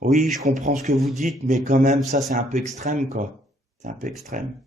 Oui, je comprends ce que vous dites, mais quand même, ça, c'est un peu extrême, quoi. C'est un peu extrême.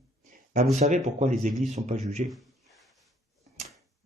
Ben, vous savez pourquoi les églises sont pas jugées?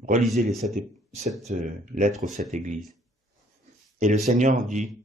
Relisez les sept lettres aux 7 églises. Et le Seigneur dit,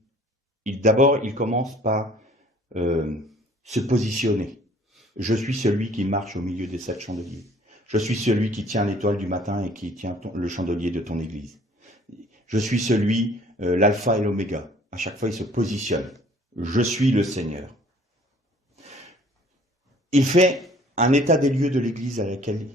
d'abord, il commence par se positionner. Je suis celui qui marche au milieu des 7 chandeliers. Je suis celui qui tient l'étoile du matin et qui tient le chandelier de ton église. Je suis celui, l'alpha et l'oméga. À chaque fois, il se positionne. Je suis le Seigneur. Il fait un état des lieux de l'église à laquelle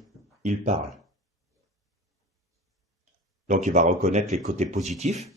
il parle. Donc, il va reconnaître les côtés positifs,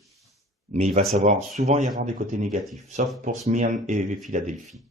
mais il va savoir souvent y avoir des côtés négatifs, sauf pour Smyrne et Philadelphie.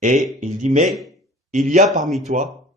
Et il dit, mais il y a parmi toi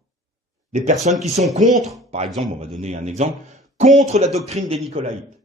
des personnes qui sont contre, par exemple, on va donner un exemple, contre la doctrine des Nicolaïtes.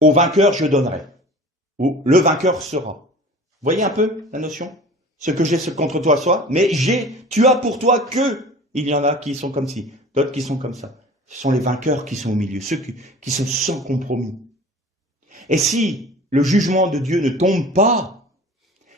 Au vainqueur, je donnerai. Ou le vainqueur sera. Voyez un peu la notion? Ce que j'ai contre toi soit, mais tu as pour toi que, il y en a qui sont comme ci, d'autres qui sont comme ça. Ce sont les vainqueurs qui sont au milieu, ceux qui sont sans compromis. Et si le jugement de Dieu ne tombe pas,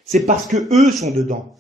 c'est parce que eux sont dedans.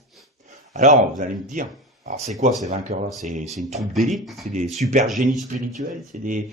Alors, vous allez me dire, alors c'est quoi ces vainqueurs-là? C'est une troupe d'élite, c'est des super génies spirituels, c'est des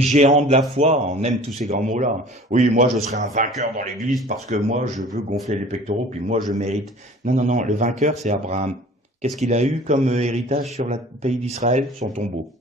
géants de la foi. On aime tous ces grands mots-là. Oui, moi je serai un vainqueur dans l'église parce que moi je veux gonfler les pectoraux, puis moi je mérite. Non, non, non, le vainqueur c'est Abraham. Qu'est-ce qu'il a eu comme héritage sur le pays d'Israël? Son tombeau.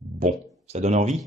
Bon, ça donne envie?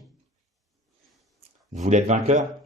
Vous voulez être vainqueur?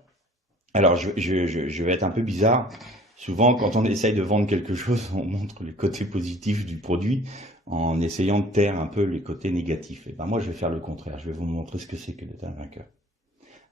Alors, je vais être un peu bizarre. Souvent, quand on essaye de vendre quelque chose, on montre les côtés positifs du produit en essayant de taire un peu les côtés négatifs. Et ben moi, je vais faire le contraire. Je vais vous montrer ce que c'est que d'être un vainqueur.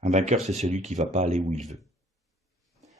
Un vainqueur, c'est celui qui ne va pas aller où il veut.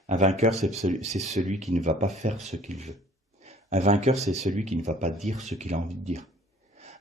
Un vainqueur, c'est celui qui ne va pas faire ce qu'il veut. Un vainqueur, c'est celui qui ne va pas dire ce qu'il a envie de dire.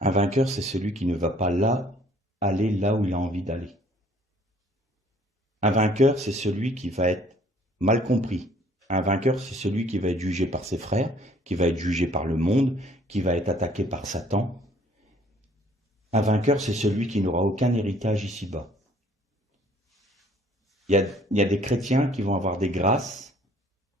Un vainqueur, c'est celui qui ne va pas aller là où il a envie d'aller. Un vainqueur, c'est celui qui va être mal compris. Un vainqueur, c'est celui qui va être jugé par ses frères, qui va être jugé par le monde, qui va être attaqué par Satan. Un vainqueur, c'est celui qui n'aura aucun héritage ici-bas. Il y a des chrétiens qui vont avoir des grâces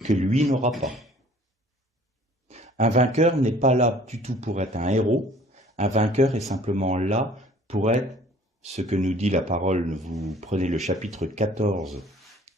que lui n'aura pas. Un vainqueur n'est pas là du tout pour être un héros. Un vainqueur est simplement là pour être ce que nous dit la parole. Vous prenez le chapitre 14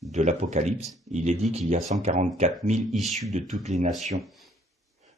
de l'Apocalypse. Il est dit qu'il y a 144 000 issus de toutes les nations.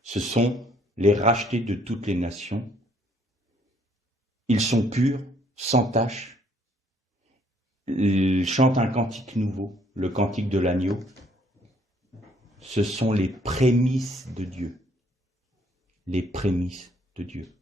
Ce sont les rachetés de toutes les nations. Ils sont purs, sans tache. Ils chantent un cantique nouveau, le cantique de l'agneau. Ce sont les prémices de Dieu. Les prémices de Dieu.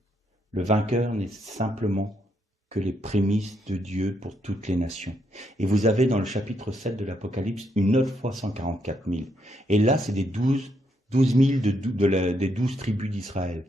Le vainqueur n'est simplement que les prémices de Dieu pour toutes les nations. Et vous avez dans le chapitre 7 de l'Apocalypse une autre fois 144 000. Et là, c'est des 12 000 des 12 tribus d'Israël.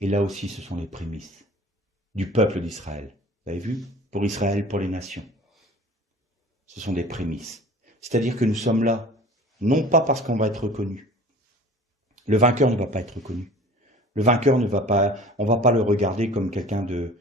Et là aussi, ce sont les prémices du peuple d'Israël. Vous avez vu? Pour Israël, pour les nations. Ce sont des prémices. C'est-à-dire que nous sommes là, non pas parce qu'on va être reconnu. Le vainqueur ne va pas être reconnu. Le vainqueur ne va pas, on va pas le regarder comme quelqu'un de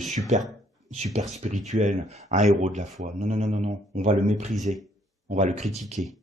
super spirituel, un héros de la foi. Non, non, non, non, non. On va le mépriser. On va le critiquer.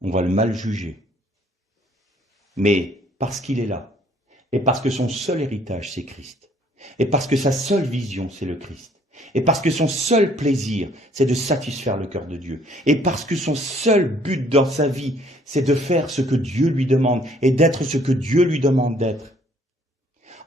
On va le mal juger. Mais parce qu'il est là, et parce que son seul héritage, c'est Christ, et parce que sa seule vision, c'est le Christ, et parce que son seul plaisir, c'est de satisfaire le cœur de Dieu, et parce que son seul but dans sa vie, c'est de faire ce que Dieu lui demande, et d'être ce que Dieu lui demande d'être,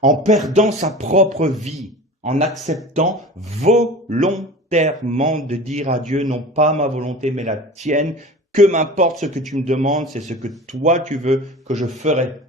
en perdant sa propre vie, en acceptant volontairement de dire à Dieu, non pas ma volonté, mais la tienne, Que m'importe ce que tu me demandes, c'est ce que toi tu veux que je ferai.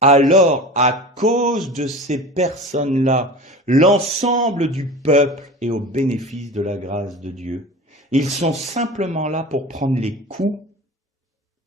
Alors, à cause de ces personnes-là, l'ensemble du peuple est au bénéfice de la grâce de Dieu. Ils sont simplement là pour prendre les coups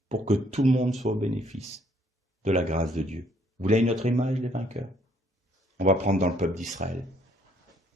pour que tout le monde soit au bénéfice de la grâce de Dieu. Vous voulez une autre image, les vainqueurs? On va prendre dans le peuple d'Israël.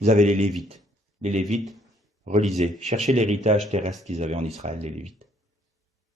Vous avez les Lévites. Les Lévites, relisez, cherchez l'héritage terrestre qu'ils avaient en Israël, les Lévites.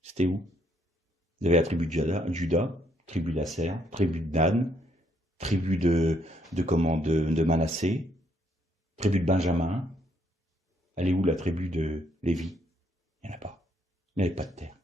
C'était où? Vous avez la tribu de Juda, tribu d'Asser, tribu de Dan, tribu de Manassé, tribu de Benjamin. Elle est où la tribu de Lévi? Il n'y en a pas. Il n'y avait pas de terre.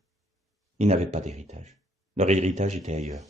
Ils n'avaient pas d'héritage. Leur héritage était ailleurs.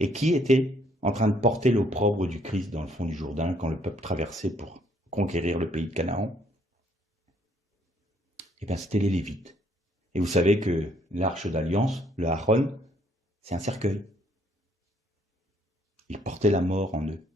Et qui était en train de porter l'opprobre du Christ dans le fond du Jourdain quand le peuple traversait pour conquérir le pays de Canaan? Eh bien, c'était les Lévites. Et vous savez que l'arche d'alliance, le Aaron, c'est un cercueil. Ils portaient la mort en eux.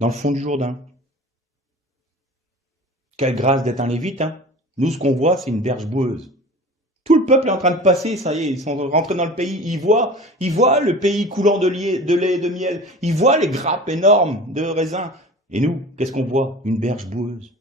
Dans le fond du Jourdain. Quelle grâce d'être un Lévite, hein? Nous, ce qu'on voit, c'est une berge boueuse. Tout le peuple est en train de passer, ça y est, ils sont rentrés dans le pays. Ils voient le pays coulant de lait et de miel. Ils voient les grappes énormes de raisins. Et nous, qu'est-ce qu'on voit? Une berge boueuse.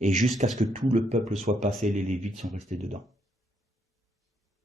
Et jusqu'à ce que tout le peuple soit passé, les Lévites sont restés dedans,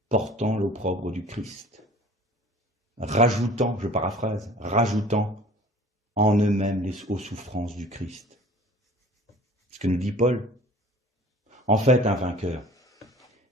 portant l'opprobre du Christ, rajoutant, je paraphrase, rajoutant en eux-mêmes aux souffrances du Christ. Ce que nous dit Paul. En fait, un vainqueur,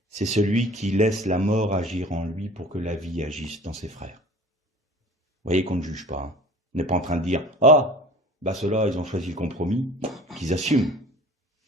c'est celui qui laisse la mort agir en lui pour que la vie agisse dans ses frères. Vous voyez qu'on ne juge pas. Hein. On n'est pas en train de dire « Ah, bah ceux-là, ils ont choisi le compromis, qu'ils assument. »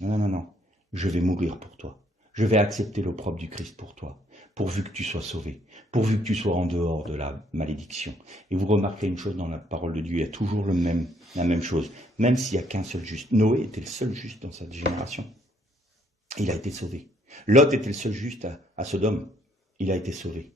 Non, non, non. Je vais mourir pour toi. Je vais accepter l'opprobre du Christ pour toi, pourvu que tu sois sauvé, pourvu que tu sois en dehors de la malédiction. Et vous remarquez une chose dans la parole de Dieu, il y a toujours la même chose, même s'il n'y a qu'un seul juste. Noé était le seul juste dans cette génération. Il a été sauvé. Lot était le seul juste à Sodome. Il a été sauvé.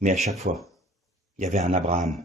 Mais à chaque fois, il y avait un Abraham.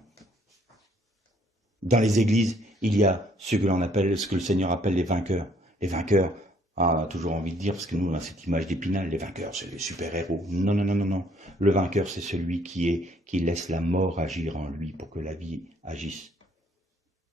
Dans les églises, il y a ce que le Seigneur appelle les vainqueurs. Les vainqueurs, on a toujours envie de dire, parce que nous, on a cette image d'Épinal, les vainqueurs, c'est les super-héros. Non, non, non, non, non. Le vainqueur, c'est celui qui laisse la mort agir en lui pour que la vie agisse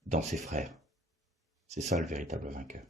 dans ses frères. C'est ça le véritable vainqueur.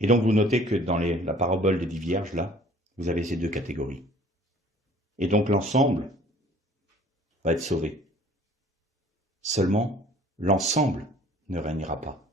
Et donc, vous notez que dans la parabole des 10 vierges, là, vous avez ces deux catégories. Et donc, l'ensemble va être sauvé. Seulement, l'ensemble ne régnera pas.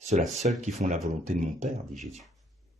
Ceux-là seuls qui font la volonté de mon Père, dit Jésus.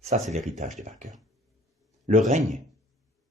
Ça, c'est l'héritage des vainqueurs. Le règne,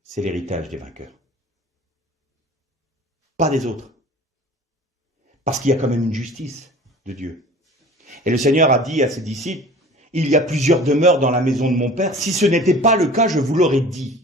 c'est l'héritage des vainqueurs. Pas des autres. Parce qu'il y a quand même une justice de Dieu. Et le Seigneur a dit à ses disciples, « Il y a plusieurs demeures dans la maison de mon Père. Si ce n'était pas le cas, je vous l'aurais dit. »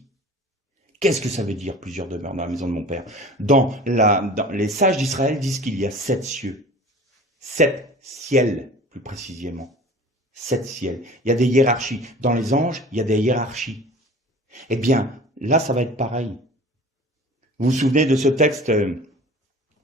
Qu'est-ce que ça veut dire, plusieurs demeures dans la maison de mon Père? Les sages d'Israël disent qu'il y a 7 cieux. 7 ciels, plus précisément. 7 ciels. Il y a des hiérarchies. Dans les anges, il y a des hiérarchies. Eh bien, là, ça va être pareil. Vous vous souvenez de ce texte, je ne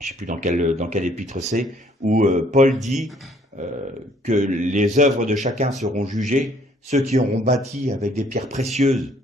sais plus dans quel épître c'est, où Paul dit que les œuvres de chacun seront jugées. Ceux qui auront bâti avec des pierres précieuses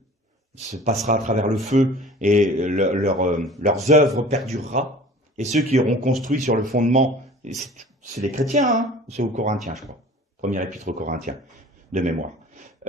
se passera à travers le feu et leurs œuvres perdurera. Et ceux qui auront construit sur le fondement, c'est les chrétiens, hein, c'est aux Corinthiens, je crois. Premier épître aux Corinthiens, de mémoire.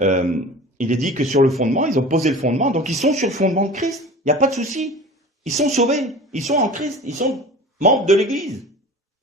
Il est dit que sur le fondement, ils ont posé le fondement, donc ils sont sur le fondement de Christ. Il n'y a pas de souci. Ils sont sauvés. Ils sont en Christ. Ils sont membres de l'Église,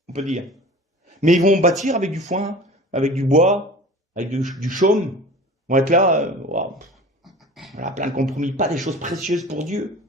on peut dire. Mais ils vont bâtir avec du foin, avec du bois, avec du chaume. Ils vont être là, voilà, plein de compromis, pas des choses précieuses pour Dieu.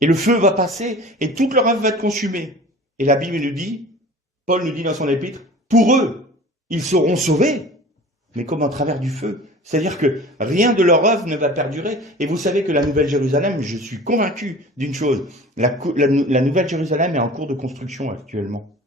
Et le feu va passer et toute leur œuvre va être consumée. Et la Bible nous dit, Paul nous dit dans son épître, pour eux, ils seront sauvés, mais comme à travers du feu. C'est-à-dire que rien de leur œuvre ne va perdurer. Et vous savez que la Nouvelle Jérusalem, je suis convaincu d'une chose, la Nouvelle Jérusalem est en cours de construction actuellement,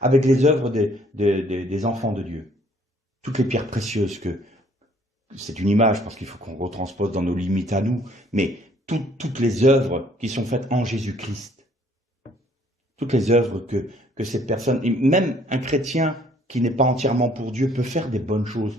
avec les œuvres des enfants de Dieu. Toutes les pierres précieuses c'est une image parce qu'il faut qu'on retranspose dans nos limites à nous, mais toutes les œuvres qui sont faites en Jésus-Christ, toutes les œuvres que cette personne, et même un chrétien qui n'est pas entièrement pour Dieu, peut faire des bonnes choses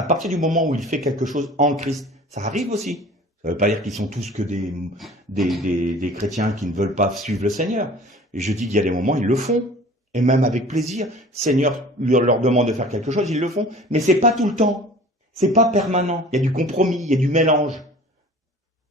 À partir du moment où il fait quelque chose en Christ, ça arrive aussi. Ça ne veut pas dire qu'ils sont tous que des chrétiens qui ne veulent pas suivre le Seigneur. Et je dis qu'il y a des moments, ils le font. Et même avec plaisir. Seigneur leur demande de faire quelque chose, ils le font. Mais c'est pas tout le temps. C'est pas permanent. Il y a du compromis, il y a du mélange.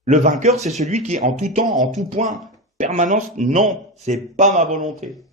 Le vainqueur, c'est celui qui, en tout temps, en tout point, permanence, non, c'est pas ma volonté.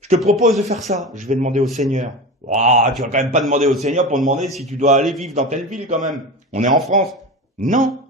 Je te propose de faire ça. Je vais demander au Seigneur. Oh, tu vas quand même pas demander au Seigneur pour demander si tu dois aller vivre dans telle ville quand même. On est en France. Non.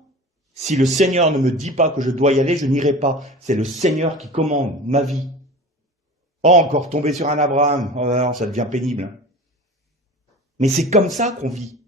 Si le Seigneur ne me dit pas que je dois y aller, je n'irai pas. C'est le Seigneur qui commande ma vie. Oh, encore tomber sur un Abraham. Oh non, ça devient pénible. Mais c'est comme ça qu'on vit.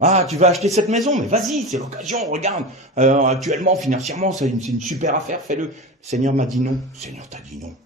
Ah, tu vas acheter cette maison, mais vas-y, c'est l'occasion, regarde. Actuellement, financièrement, c'est une super affaire, fais-le. Le Seigneur m'a dit non. Le Seigneur t'a dit non.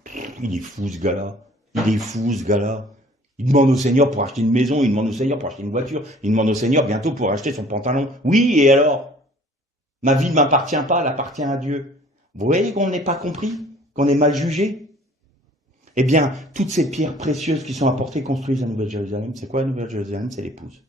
Il est fou, ce gars-là. Il est fou, ce gars-là. Il demande au Seigneur pour acheter une maison, il demande au Seigneur pour acheter une voiture, il demande au Seigneur bientôt pour acheter son pantalon. Oui, et alors? Ma vie ne m'appartient pas, elle appartient à Dieu. Vous voyez qu'on n'est pas compris? Qu'on est mal jugé? Eh bien, toutes ces pierres précieuses qui sont apportées construisent la Nouvelle Jérusalem. C'est quoi la Nouvelle Jérusalem? C'est l'épouse.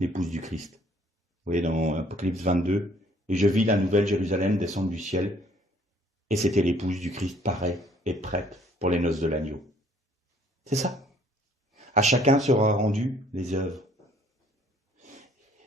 L'épouse du Christ. Vous voyez dans Apocalypse 22, et je vis la Nouvelle Jérusalem descendre du ciel, et c'était l'épouse du Christ parée et prête pour les noces de l'agneau. C'est ça. À chacun sera rendu les œuvres.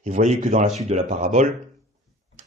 Et vous voyez que dans la suite de la parabole,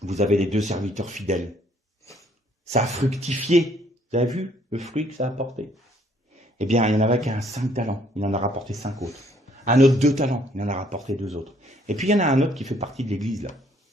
vous avez les deux serviteurs fidèles. Ça a fructifié. Vous avez vu le fruit que ça a apporté? Eh bien, il y en avait qui a 5 talents. Il en a rapporté 5 autres. Un autre 2 talents. Il en a rapporté 2 autres. Et puis, il y en a un autre qui fait partie de l'église, là.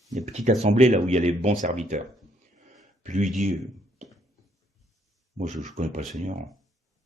Il y a une petite assemblée, là, où il y a les bons serviteurs. Puis lui, il dit, moi, je ne connais pas le Seigneur.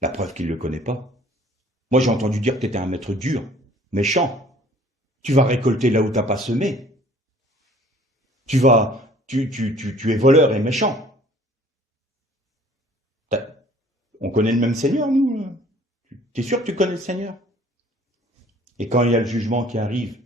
La preuve qu'il ne le connaît pas. Moi, j'ai entendu dire que tu étais un maître dur, méchant. Tu vas récolter là où tu n'as pas semé. Tu es voleur et méchant. On connaît le même Seigneur, nous. Tu es sûr que tu connais le Seigneur? Et quand il y a le jugement qui arrive,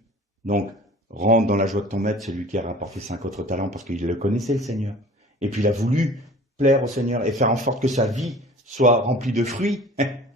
donc, rentre dans la joie de ton maître, celui qui a rapporté 5 autres talents, parce qu'il le connaissait, le Seigneur. Et puis il a voulu plaire au Seigneur et faire en sorte que sa vie soit remplie de fruits,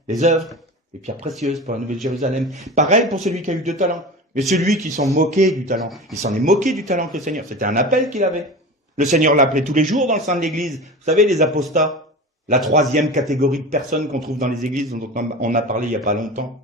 les œuvres, les pierres précieuses pour la Nouvelle Jérusalem. Pareil pour celui qui a eu 2 talents. Mais celui qui s'en moquait du talent, il s'en est moqué du talent que le Seigneur. C'était un appel qu'il avait. Le Seigneur l'appelait tous les jours dans le sein de l'Église. Vous savez, les apostats, la 3e catégorie de personnes qu'on trouve dans les églises, dont on a parlé il n'y a pas longtemps.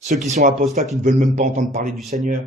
Ceux qui sont apostats, qui ne veulent même pas entendre parler du Seigneur.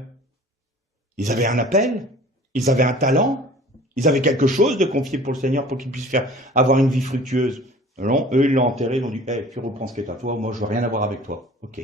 Ils avaient un appel, ils avaient un talent, ils avaient quelque chose de confié pour le Seigneur pour qu'il puisse avoir une vie fructueuse. Non, eux, ils l'ont enterré, ils ont dit, tu reprends ce qui est à toi, moi je veux rien avoir avec toi. Ok,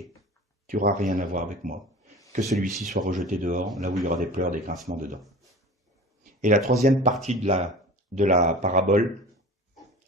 tu n'auras rien à voir avec moi. Que celui-ci soit rejeté dehors, là où il y aura des pleurs, des grincements dedans. Et la 3e partie de la parabole,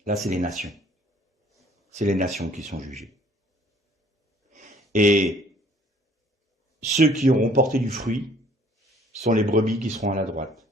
là c'est les nations. C'est les nations qui sont jugées. Et ceux qui auront porté du fruit sont les brebis qui seront à la droite.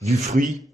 Du fruit,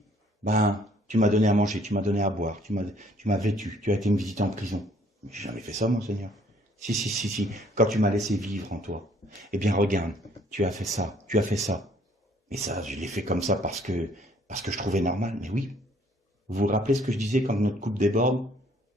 tu m'as donné à manger, tu m'as donné à boire, tu m'as vêtu, tu as été me visiter en prison. J'ai jamais fait ça, mon Seigneur. Si, quand tu m'as laissé vivre en toi. Eh bien, regarde, tu as fait ça. Et ça, je l'ai fait comme ça parce que je trouvais normal. Mais oui, vous vous rappelez ce que je disais quand notre coupe déborde?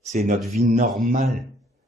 C'est notre vie normale.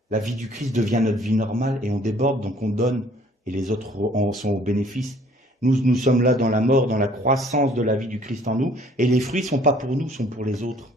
La vie du Christ devient notre vie normale et on déborde, donc on donne. Et les autres sont au bénéfice. Nous sommes là dans la mort, dans la croissance de la vie du Christ en nous. Et les fruits ne sont pas pour nous, sont pour les autres.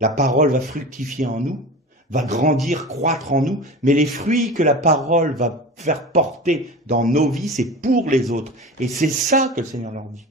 La parole va fructifier en nous, va grandir, croître en nous. Mais les fruits que la parole va faire porter dans nos vies, c'est pour les autres. Et c'est ça que le Seigneur leur dit.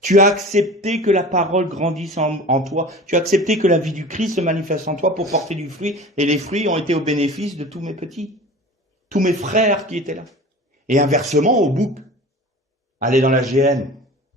Tu as accepté que la parole grandisse en toi. Tu as accepté que la vie du Christ se manifeste en toi pour porter du fruit. Et les fruits ont été au bénéfice de tous mes petits. Tous mes frères qui étaient là. Et inversement, au bout, allez dans la GN,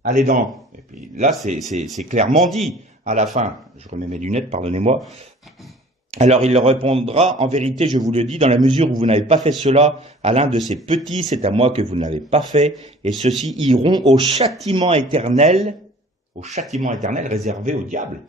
allez dans... Et puis là, c'est clairement dit à la fin. Je remets mes lunettes, pardonnez-moi. Alors il leur répondra, en vérité, je vous le dis, dans la mesure où vous n'avez pas fait cela à l'un de ces petits, c'est à moi que vous n'avez pas fait, et ceux-ci iront au châtiment éternel réservé au diable.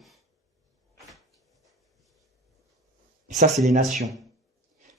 Et ça, c'est les nations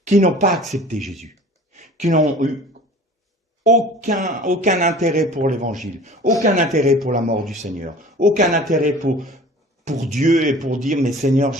qui n'ont pas accepté Jésus, qui n'ont eu aucun intérêt pour l'évangile, aucun intérêt pour la mort du Seigneur, aucun intérêt pour Dieu et pour dire, mais Seigneur,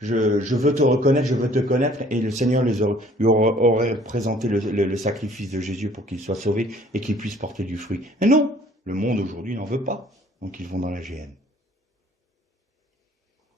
je veux te reconnaître, je veux te connaître, et le Seigneur lui aurait présenté le sacrifice de Jésus pour qu'il soit sauvé et qu'il puisse porter du fruit. Mais non, le monde aujourd'hui n'en veut pas, donc ils vont dans la géhenne.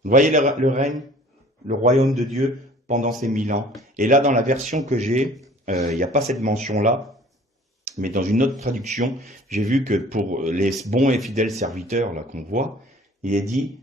Vous voyez le règne, le royaume de Dieu pendant ces 1000 ans. Et là, dans la version que j'ai, il n'y a pas cette mention-là, mais dans une autre traduction, j'ai vu que pour les bons et fidèles serviteurs là qu'on voit, il est dit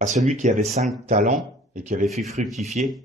à celui qui avait 5 talents et qui avait fait fructifier,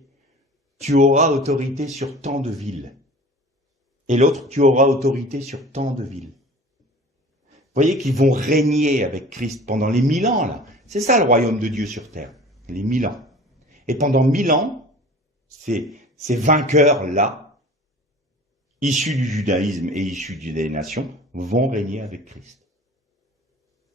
tu auras autorité sur tant de villes. Et l'autre, tu auras autorité sur tant de villes. Vous voyez qu'ils vont régner avec Christ pendant les 1000 ans là. C'est ça le royaume de Dieu sur terre, les 1000 ans. Et pendant 1000 ans, ces vainqueurs-là, issus du judaïsme et issus des nations, vont régner avec Christ.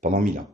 Pendant 1000 ans.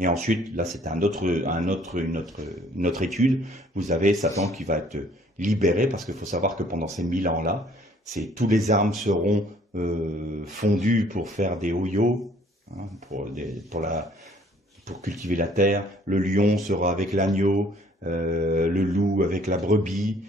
Et ensuite, là c'est une autre étude, vous avez Satan qui va être libéré, parce qu'il faut savoir que pendant ces 1000 ans-là, tous les armes seront fondues pour faire des hoyos, hein, pour cultiver la terre, le lion sera avec l'agneau, le loup avec la brebis,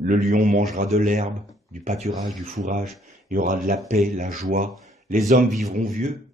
le lion mangera de l'herbe, du pâturage, du fourrage, il y aura de la paix, la joie, les hommes vivront vieux,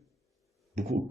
beaucoup,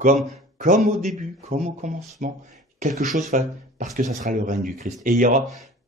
comme au début, comme au commencement, quelque chose va, parce que ça sera le règne du Christ. Et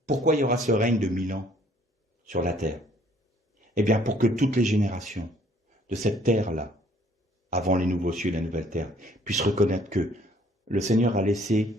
pourquoi il y aura ce règne de 1000 ans sur la terre? Eh bien, pour que toutes les générations de cette terre-là, avant les nouveaux cieux et la nouvelle terre, puissent reconnaître que le Seigneur a laissé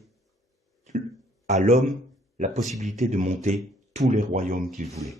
à l'homme la possibilité de monter tous les royaumes qu'il voulait.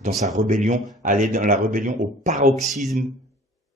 Dans sa rébellion, aller dans la rébellion au paroxysme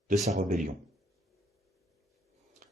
de sa rébellion.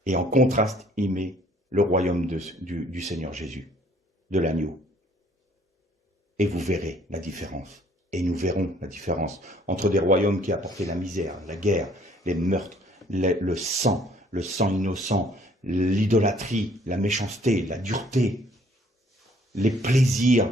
Et en contraste, il met le royaume du Seigneur Jésus, de l'agneau. Et vous verrez la différence. Et nous verrons la différence entre des royaumes qui apportaient la misère, la guerre, les meurtres, le sang innocent, l'idolâtrie, la méchanceté, la dureté, les plaisirs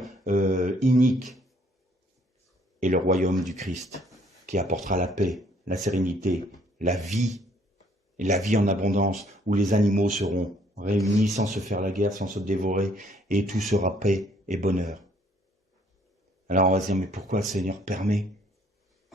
iniques, et le royaume du Christ qui apportera la paix, la sérénité, la vie, et la vie en abondance, où les animaux seront réunis sans se faire la guerre, sans se dévorer, et tout sera paix et bonheur. Alors on va se dire, mais pourquoi le Seigneur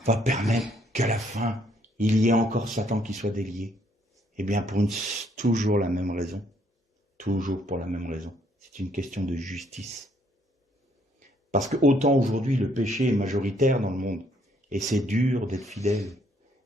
va permettre qu'à la fin, il y ait encore Satan qui soit délié? Eh bien, toujours la même raison. Toujours pour la même raison. C'est une question de justice. Parce que autant aujourd'hui le péché est majoritaire dans le monde, et c'est dur d'être fidèle.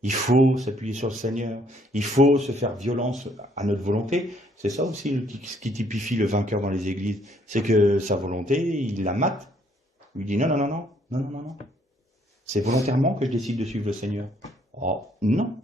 Il faut s'appuyer sur le Seigneur, il faut se faire violence à notre volonté. C'est ça aussi ce qui typifie le vainqueur dans les églises, c'est que sa volonté, il la mate. Il dit non. C'est volontairement que je décide de suivre le Seigneur. Oh non,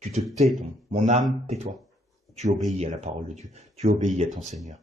tu te tais, mon âme, tais-toi. Tu obéis à la parole de Dieu, tu obéis à ton Seigneur.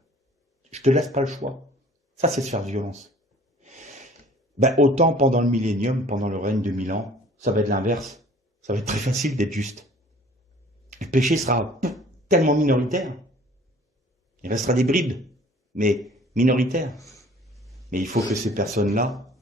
Je te laisse pas le choix. Ça, c'est se faire violence. Ben, autant pendant le millénium, pendant le règne de 1000 ans, ça va être l'inverse. Ça va être très facile d'être juste. Le péché sera tellement minoritaire. Il restera des bribes, mais minoritaires. Mais il faut que ces personnes-là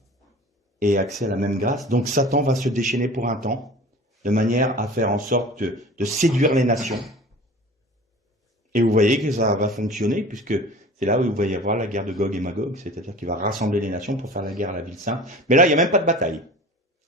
aient accès à la même grâce. Donc Satan va se déchaîner pour un temps, de manière à faire en sorte de séduire les nations. Et vous voyez que ça va fonctionner, puisque c'est là où il va y avoir la guerre de Gog et Magog, c'est-à-dire qu'il va rassembler les nations pour faire la guerre à la ville sainte. Mais là, il n'y a même pas de bataille.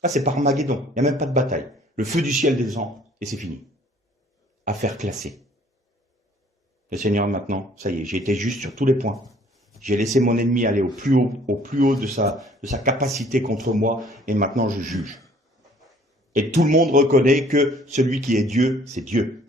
Là, c'est par Armageddon, il n'y a même pas de bataille. Le feu du ciel descend, et c'est fini. Affaire classée. Le Seigneur, maintenant, ça y est, j'ai été juste sur tous les points. J'ai laissé mon ennemi aller au plus haut de sa capacité contre moi, et maintenant je juge. Et tout le monde reconnaît que celui qui est Dieu, c'est Dieu.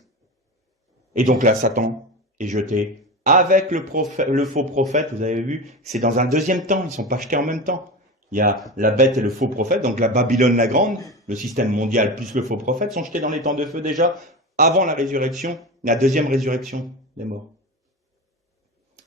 Et donc là, Satan est jeté avec le faux prophète. Vous avez vu, c'est dans un deuxième temps, ils ne sont pas jetés en même temps. Il y a la bête et le faux prophète, donc la Babylone la grande, le système mondial plus le faux prophète, sont jetés dans les temps de feu déjà, avant la résurrection, la deuxième résurrection des morts.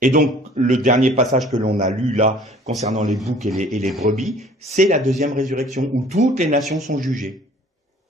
Et donc, le dernier passage que l'on a lu là, concernant les boucs et les brebis, c'est la deuxième résurrection, où toutes les nations sont jugées.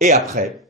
Et après,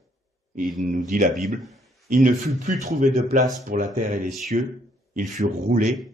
il nous dit la Bible, il ne fut plus trouvé de place pour la terre et les cieux, ils furent roulés,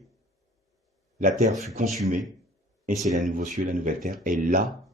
la terre fut consumée, et c'est la nouveau cieux et la nouvelle terre. Et là,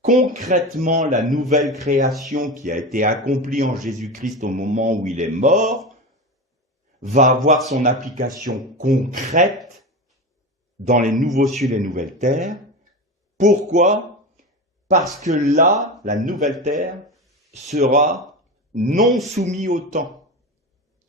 concrètement, la nouvelle création qui a été accomplie en Jésus-Christ au moment où il est mort, va avoir son application concrète dans les nouveaux cieux et les nouvelles terres. Pourquoi? Parce que là, la nouvelle terre sera non soumise au temps.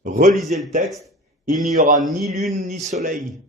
Relisez le texte, il n'y aura ni lune ni soleil.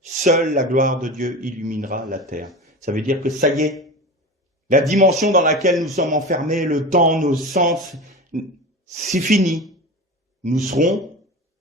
Seule la gloire de Dieu illuminera la terre. Ça veut dire que ça y est, la dimension dans laquelle nous sommes enfermés, le temps, nos sens, c'est fini. Nous serons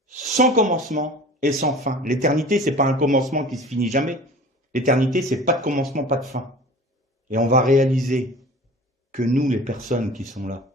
sans commencement et sans fin. L'éternité, c'est pas un commencement qui se finit jamais. L'éternité, c'est pas de commencement, pas de fin. Et on va réaliser que nous, les personnes qui sont là,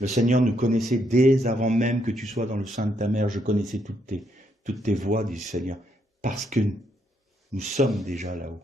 le Seigneur nous connaissait dès avant même que tu sois dans le sein de ta mère. Je connaissais toutes tes voies, dit le Seigneur. Parce que nous sommes déjà là-haut.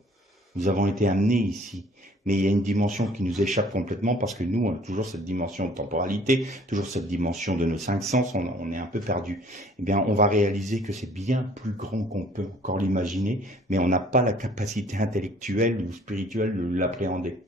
Nous avons été amenés ici. Mais il y a une dimension qui nous échappe complètement parce que nous, on a toujours cette dimension de temporalité, toujours cette dimension de nos cinq sens, on est un peu perdu. Eh bien, on va réaliser que c'est bien plus grand qu'on peut encore l'imaginer, mais on n'a pas la capacité intellectuelle ou spirituelle de l'appréhender.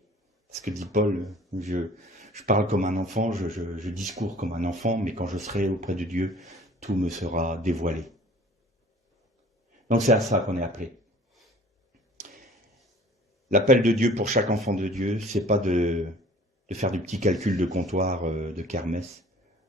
Parce que dit Paul, je parle comme un enfant, je discours comme un enfant, mais quand je serai auprès de Dieu, tout me sera dévoilé. Donc c'est à ça qu'on est appelé. L'appel de Dieu pour chaque enfant de Dieu, c'est pas de faire du petit calcul de comptoir de kermesse,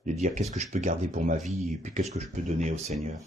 de dire qu'est-ce que je peux garder pour ma vie et puis qu'est-ce que je peux donner au Seigneur.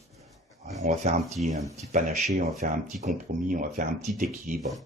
Alors, on va faire un petit panaché, on va faire un petit compromis, on va faire un petit équilibre.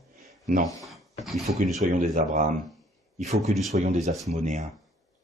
Non, il faut que nous soyons des Abraham, il faut que nous soyons des Asmonéens,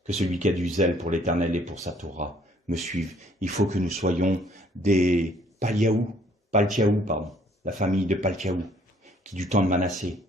que celui qui a du zèle pour l'Éternel et pour sa Torah me suive. Il faut que nous soyons des Paltiaou, la famille de Paltiaou, qui du temps de Manassé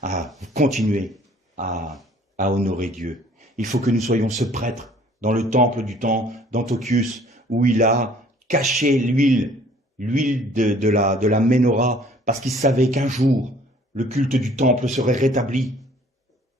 a continué à honorer Dieu. Il faut que nous soyons ce prêtre dans le temple du temps d'Antiochus où il a caché l'huile de la Ménorah parce qu'il savait qu'un jour le culte du temple serait rétabli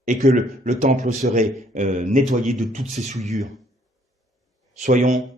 et que le temple serait nettoyé de toutes ses souillures. Soyons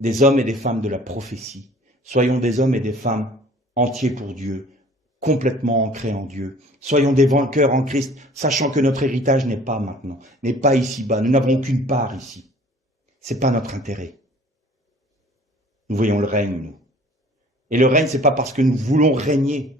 des hommes et des femmes de la prophétie. Soyons des hommes et des femmes entiers pour Dieu, complètement ancrés en Dieu. Soyons des vainqueurs en Christ, sachant que notre héritage n'est pas maintenant, n'est pas ici-bas. Nous n'avons aucune part ici. C'est pas notre intérêt. Nous voyons le règne, nous. Et le règne, c'est pas parce que nous voulons régner.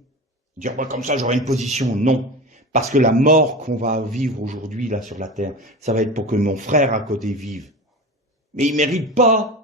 Dire, moi, comme ça, j'aurai une position. Non. Parce que la mort qu'on va vivre aujourd'hui, là, sur la terre, ça va être pour que mon frère à côté vive. Mais il mérite pas.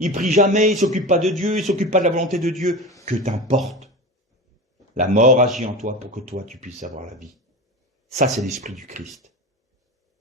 Il prie jamais, il s'occupe pas de Dieu, il s'occupe pas de la volonté de Dieu. Que t'importe. La mort agit en toi pour que toi, tu puisses avoir la vie. Ça, c'est l'esprit du Christ.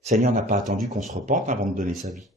Le Seigneur n'a pas attendu qu'on se repente avant de donner sa vie.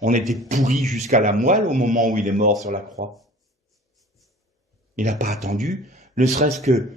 On était pourris jusqu'à la moelle au moment où il est mort sur la croix. Il n'a pas attendu, ne serait-ce que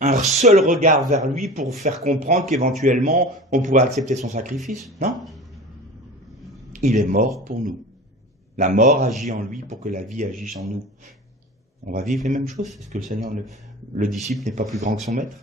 un seul regard vers lui pour faire comprendre qu'éventuellement, on pourrait accepter son sacrifice. Non. Il est mort pour nous. La mort agit en lui pour que la vie agisse en nous. On va vivre les mêmes choses. Est-ce que le Seigneur, le disciple n'est pas plus grand que son maître?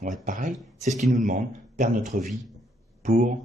On va être pareil. C'est ce qu'il nous demande, perdre notre vie pour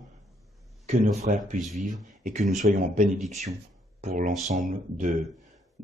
que nos frères puissent vivre et que nous soyons en bénédiction pour l'ensemble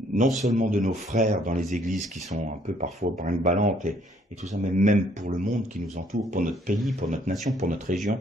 non seulement de nos frères dans les églises qui sont un peu parfois brinque-ballantes et tout ça, mais même pour le monde qui nous entoure, pour notre pays, pour notre nation, pour notre région.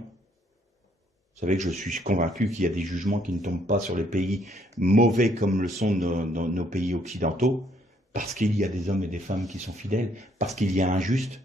Vous savez que je suis convaincu qu'il y a des jugements qui ne tombent pas sur les pays mauvais comme le sont nos pays occidentaux, parce qu'il y a des hommes et des femmes qui sont fidèles, parce qu'il y a un juste,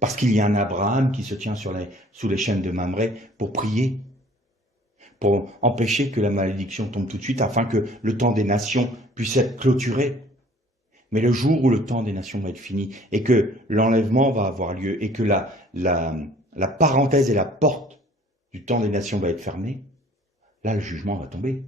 parce qu'il y a un Abraham qui se tient sous les chaînes de Mamré pour prier, pour empêcher que la malédiction tombe tout de suite, afin que le temps des nations puisse être clôturé. Mais le jour où le temps des nations va être fini, et que l'enlèvement va avoir lieu, et que la parenthèse et la porte du temps des nations va être fermée, là le jugement va tomber.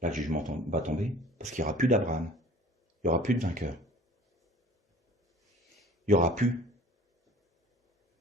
Là le jugement va tomber, parce qu'il n'y aura plus d'Abraham, il n'y aura plus de vainqueur, il n'y aura plus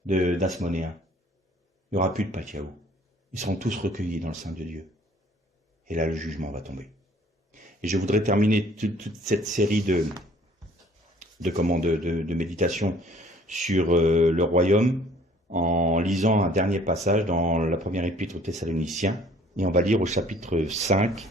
d'Asmonéens, il n'y aura plus de Paltiaou. Ils seront tous recueillis dans le sein de Dieu. Et là, le jugement va tomber. Et je voudrais terminer toute cette série de méditation sur le royaume en lisant un dernier passage dans la première épître aux Thessaloniciens. Et on va lire au chapitre 5.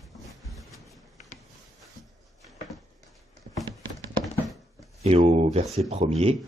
Et au verset 1er.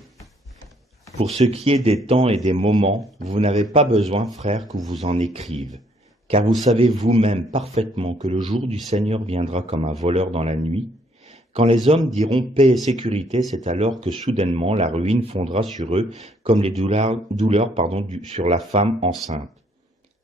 Pour ce qui est des temps et des moments, vous n'avez pas besoin, frères, que vous en écrive, Car vous savez vous-même parfaitement que le jour du Seigneur viendra comme un voleur dans la nuit. Quand les hommes diront paix et sécurité, c'est alors que soudainement la ruine fondra sur eux comme les douleurs sur la femme enceinte.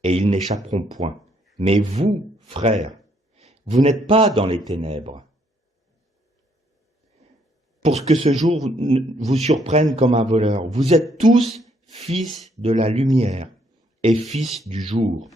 Et ils n'échapperont point. Mais vous, frères, vous n'êtes pas dans les ténèbres, pour que ce jour vous surprenne comme un voleur. Vous êtes tous fils de la lumière et fils du jour.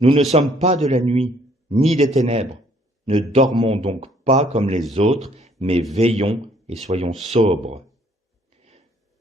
Nous ne sommes pas de la nuit, ni des ténèbres. Ne dormons donc pas comme les autres, mais veillons et soyons sobres.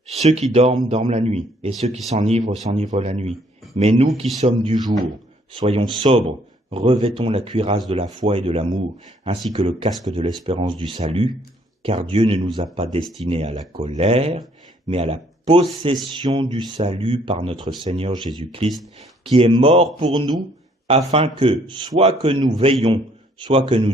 Ceux qui dorment, dorment la nuit, et ceux qui s'enivrent, s'enivrent la nuit. Mais nous qui sommes du jour, soyons sobres, revêtons la cuirasse de la foi et de l'amour, ainsi que le casque de l'espérance du salut, car Dieu ne nous a pas destinés à la colère, mais à la possession du salut par notre Seigneur Jésus-Christ, qui est mort pour nous, afin que, soit que nous veillions, soit que nous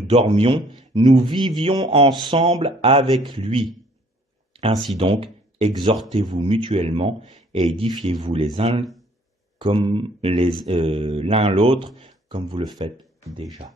dormions, nous vivions ensemble avec lui. Ainsi donc, exhortez-vous mutuellement et édifiez-vous les uns comme l'un l'autre, comme vous le faites déjà.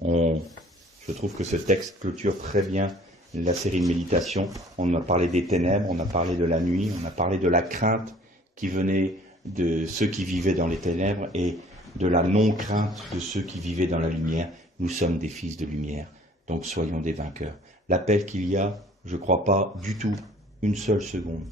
Je trouve que ce texte clôture très bien la série de méditations. On a parlé des ténèbres, on a parlé de la nuit, on a parlé de la crainte qui venait de ceux qui vivaient dans les ténèbres et de la non-crainte de ceux qui vivaient dans la lumière. Nous sommes des fils de lumière, donc soyons des vainqueurs. L'appel qu'il y a, je ne crois pas du tout, une seule seconde,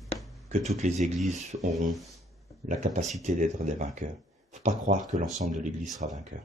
que toutes les églises auront la capacité d'être des vainqueurs. Il ne faut pas croire que l'ensemble de l'église sera vainqueur.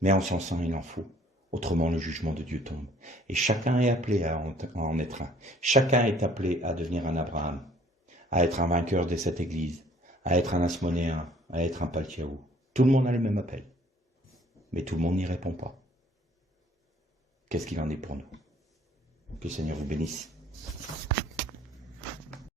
Mais en son sein, il en faut. Autrement, le jugement de Dieu tombe. Et chacun est appelé à en être un. Chacun est appelé à devenir un Abraham, à être un vainqueur de cette église, à être un Asmonéen, à être un Paltiaou. Tout le monde a le même appel. Mais tout le monde n'y répond pas. Qu'est-ce qu'il en est pour nous? Que le Seigneur vous bénisse.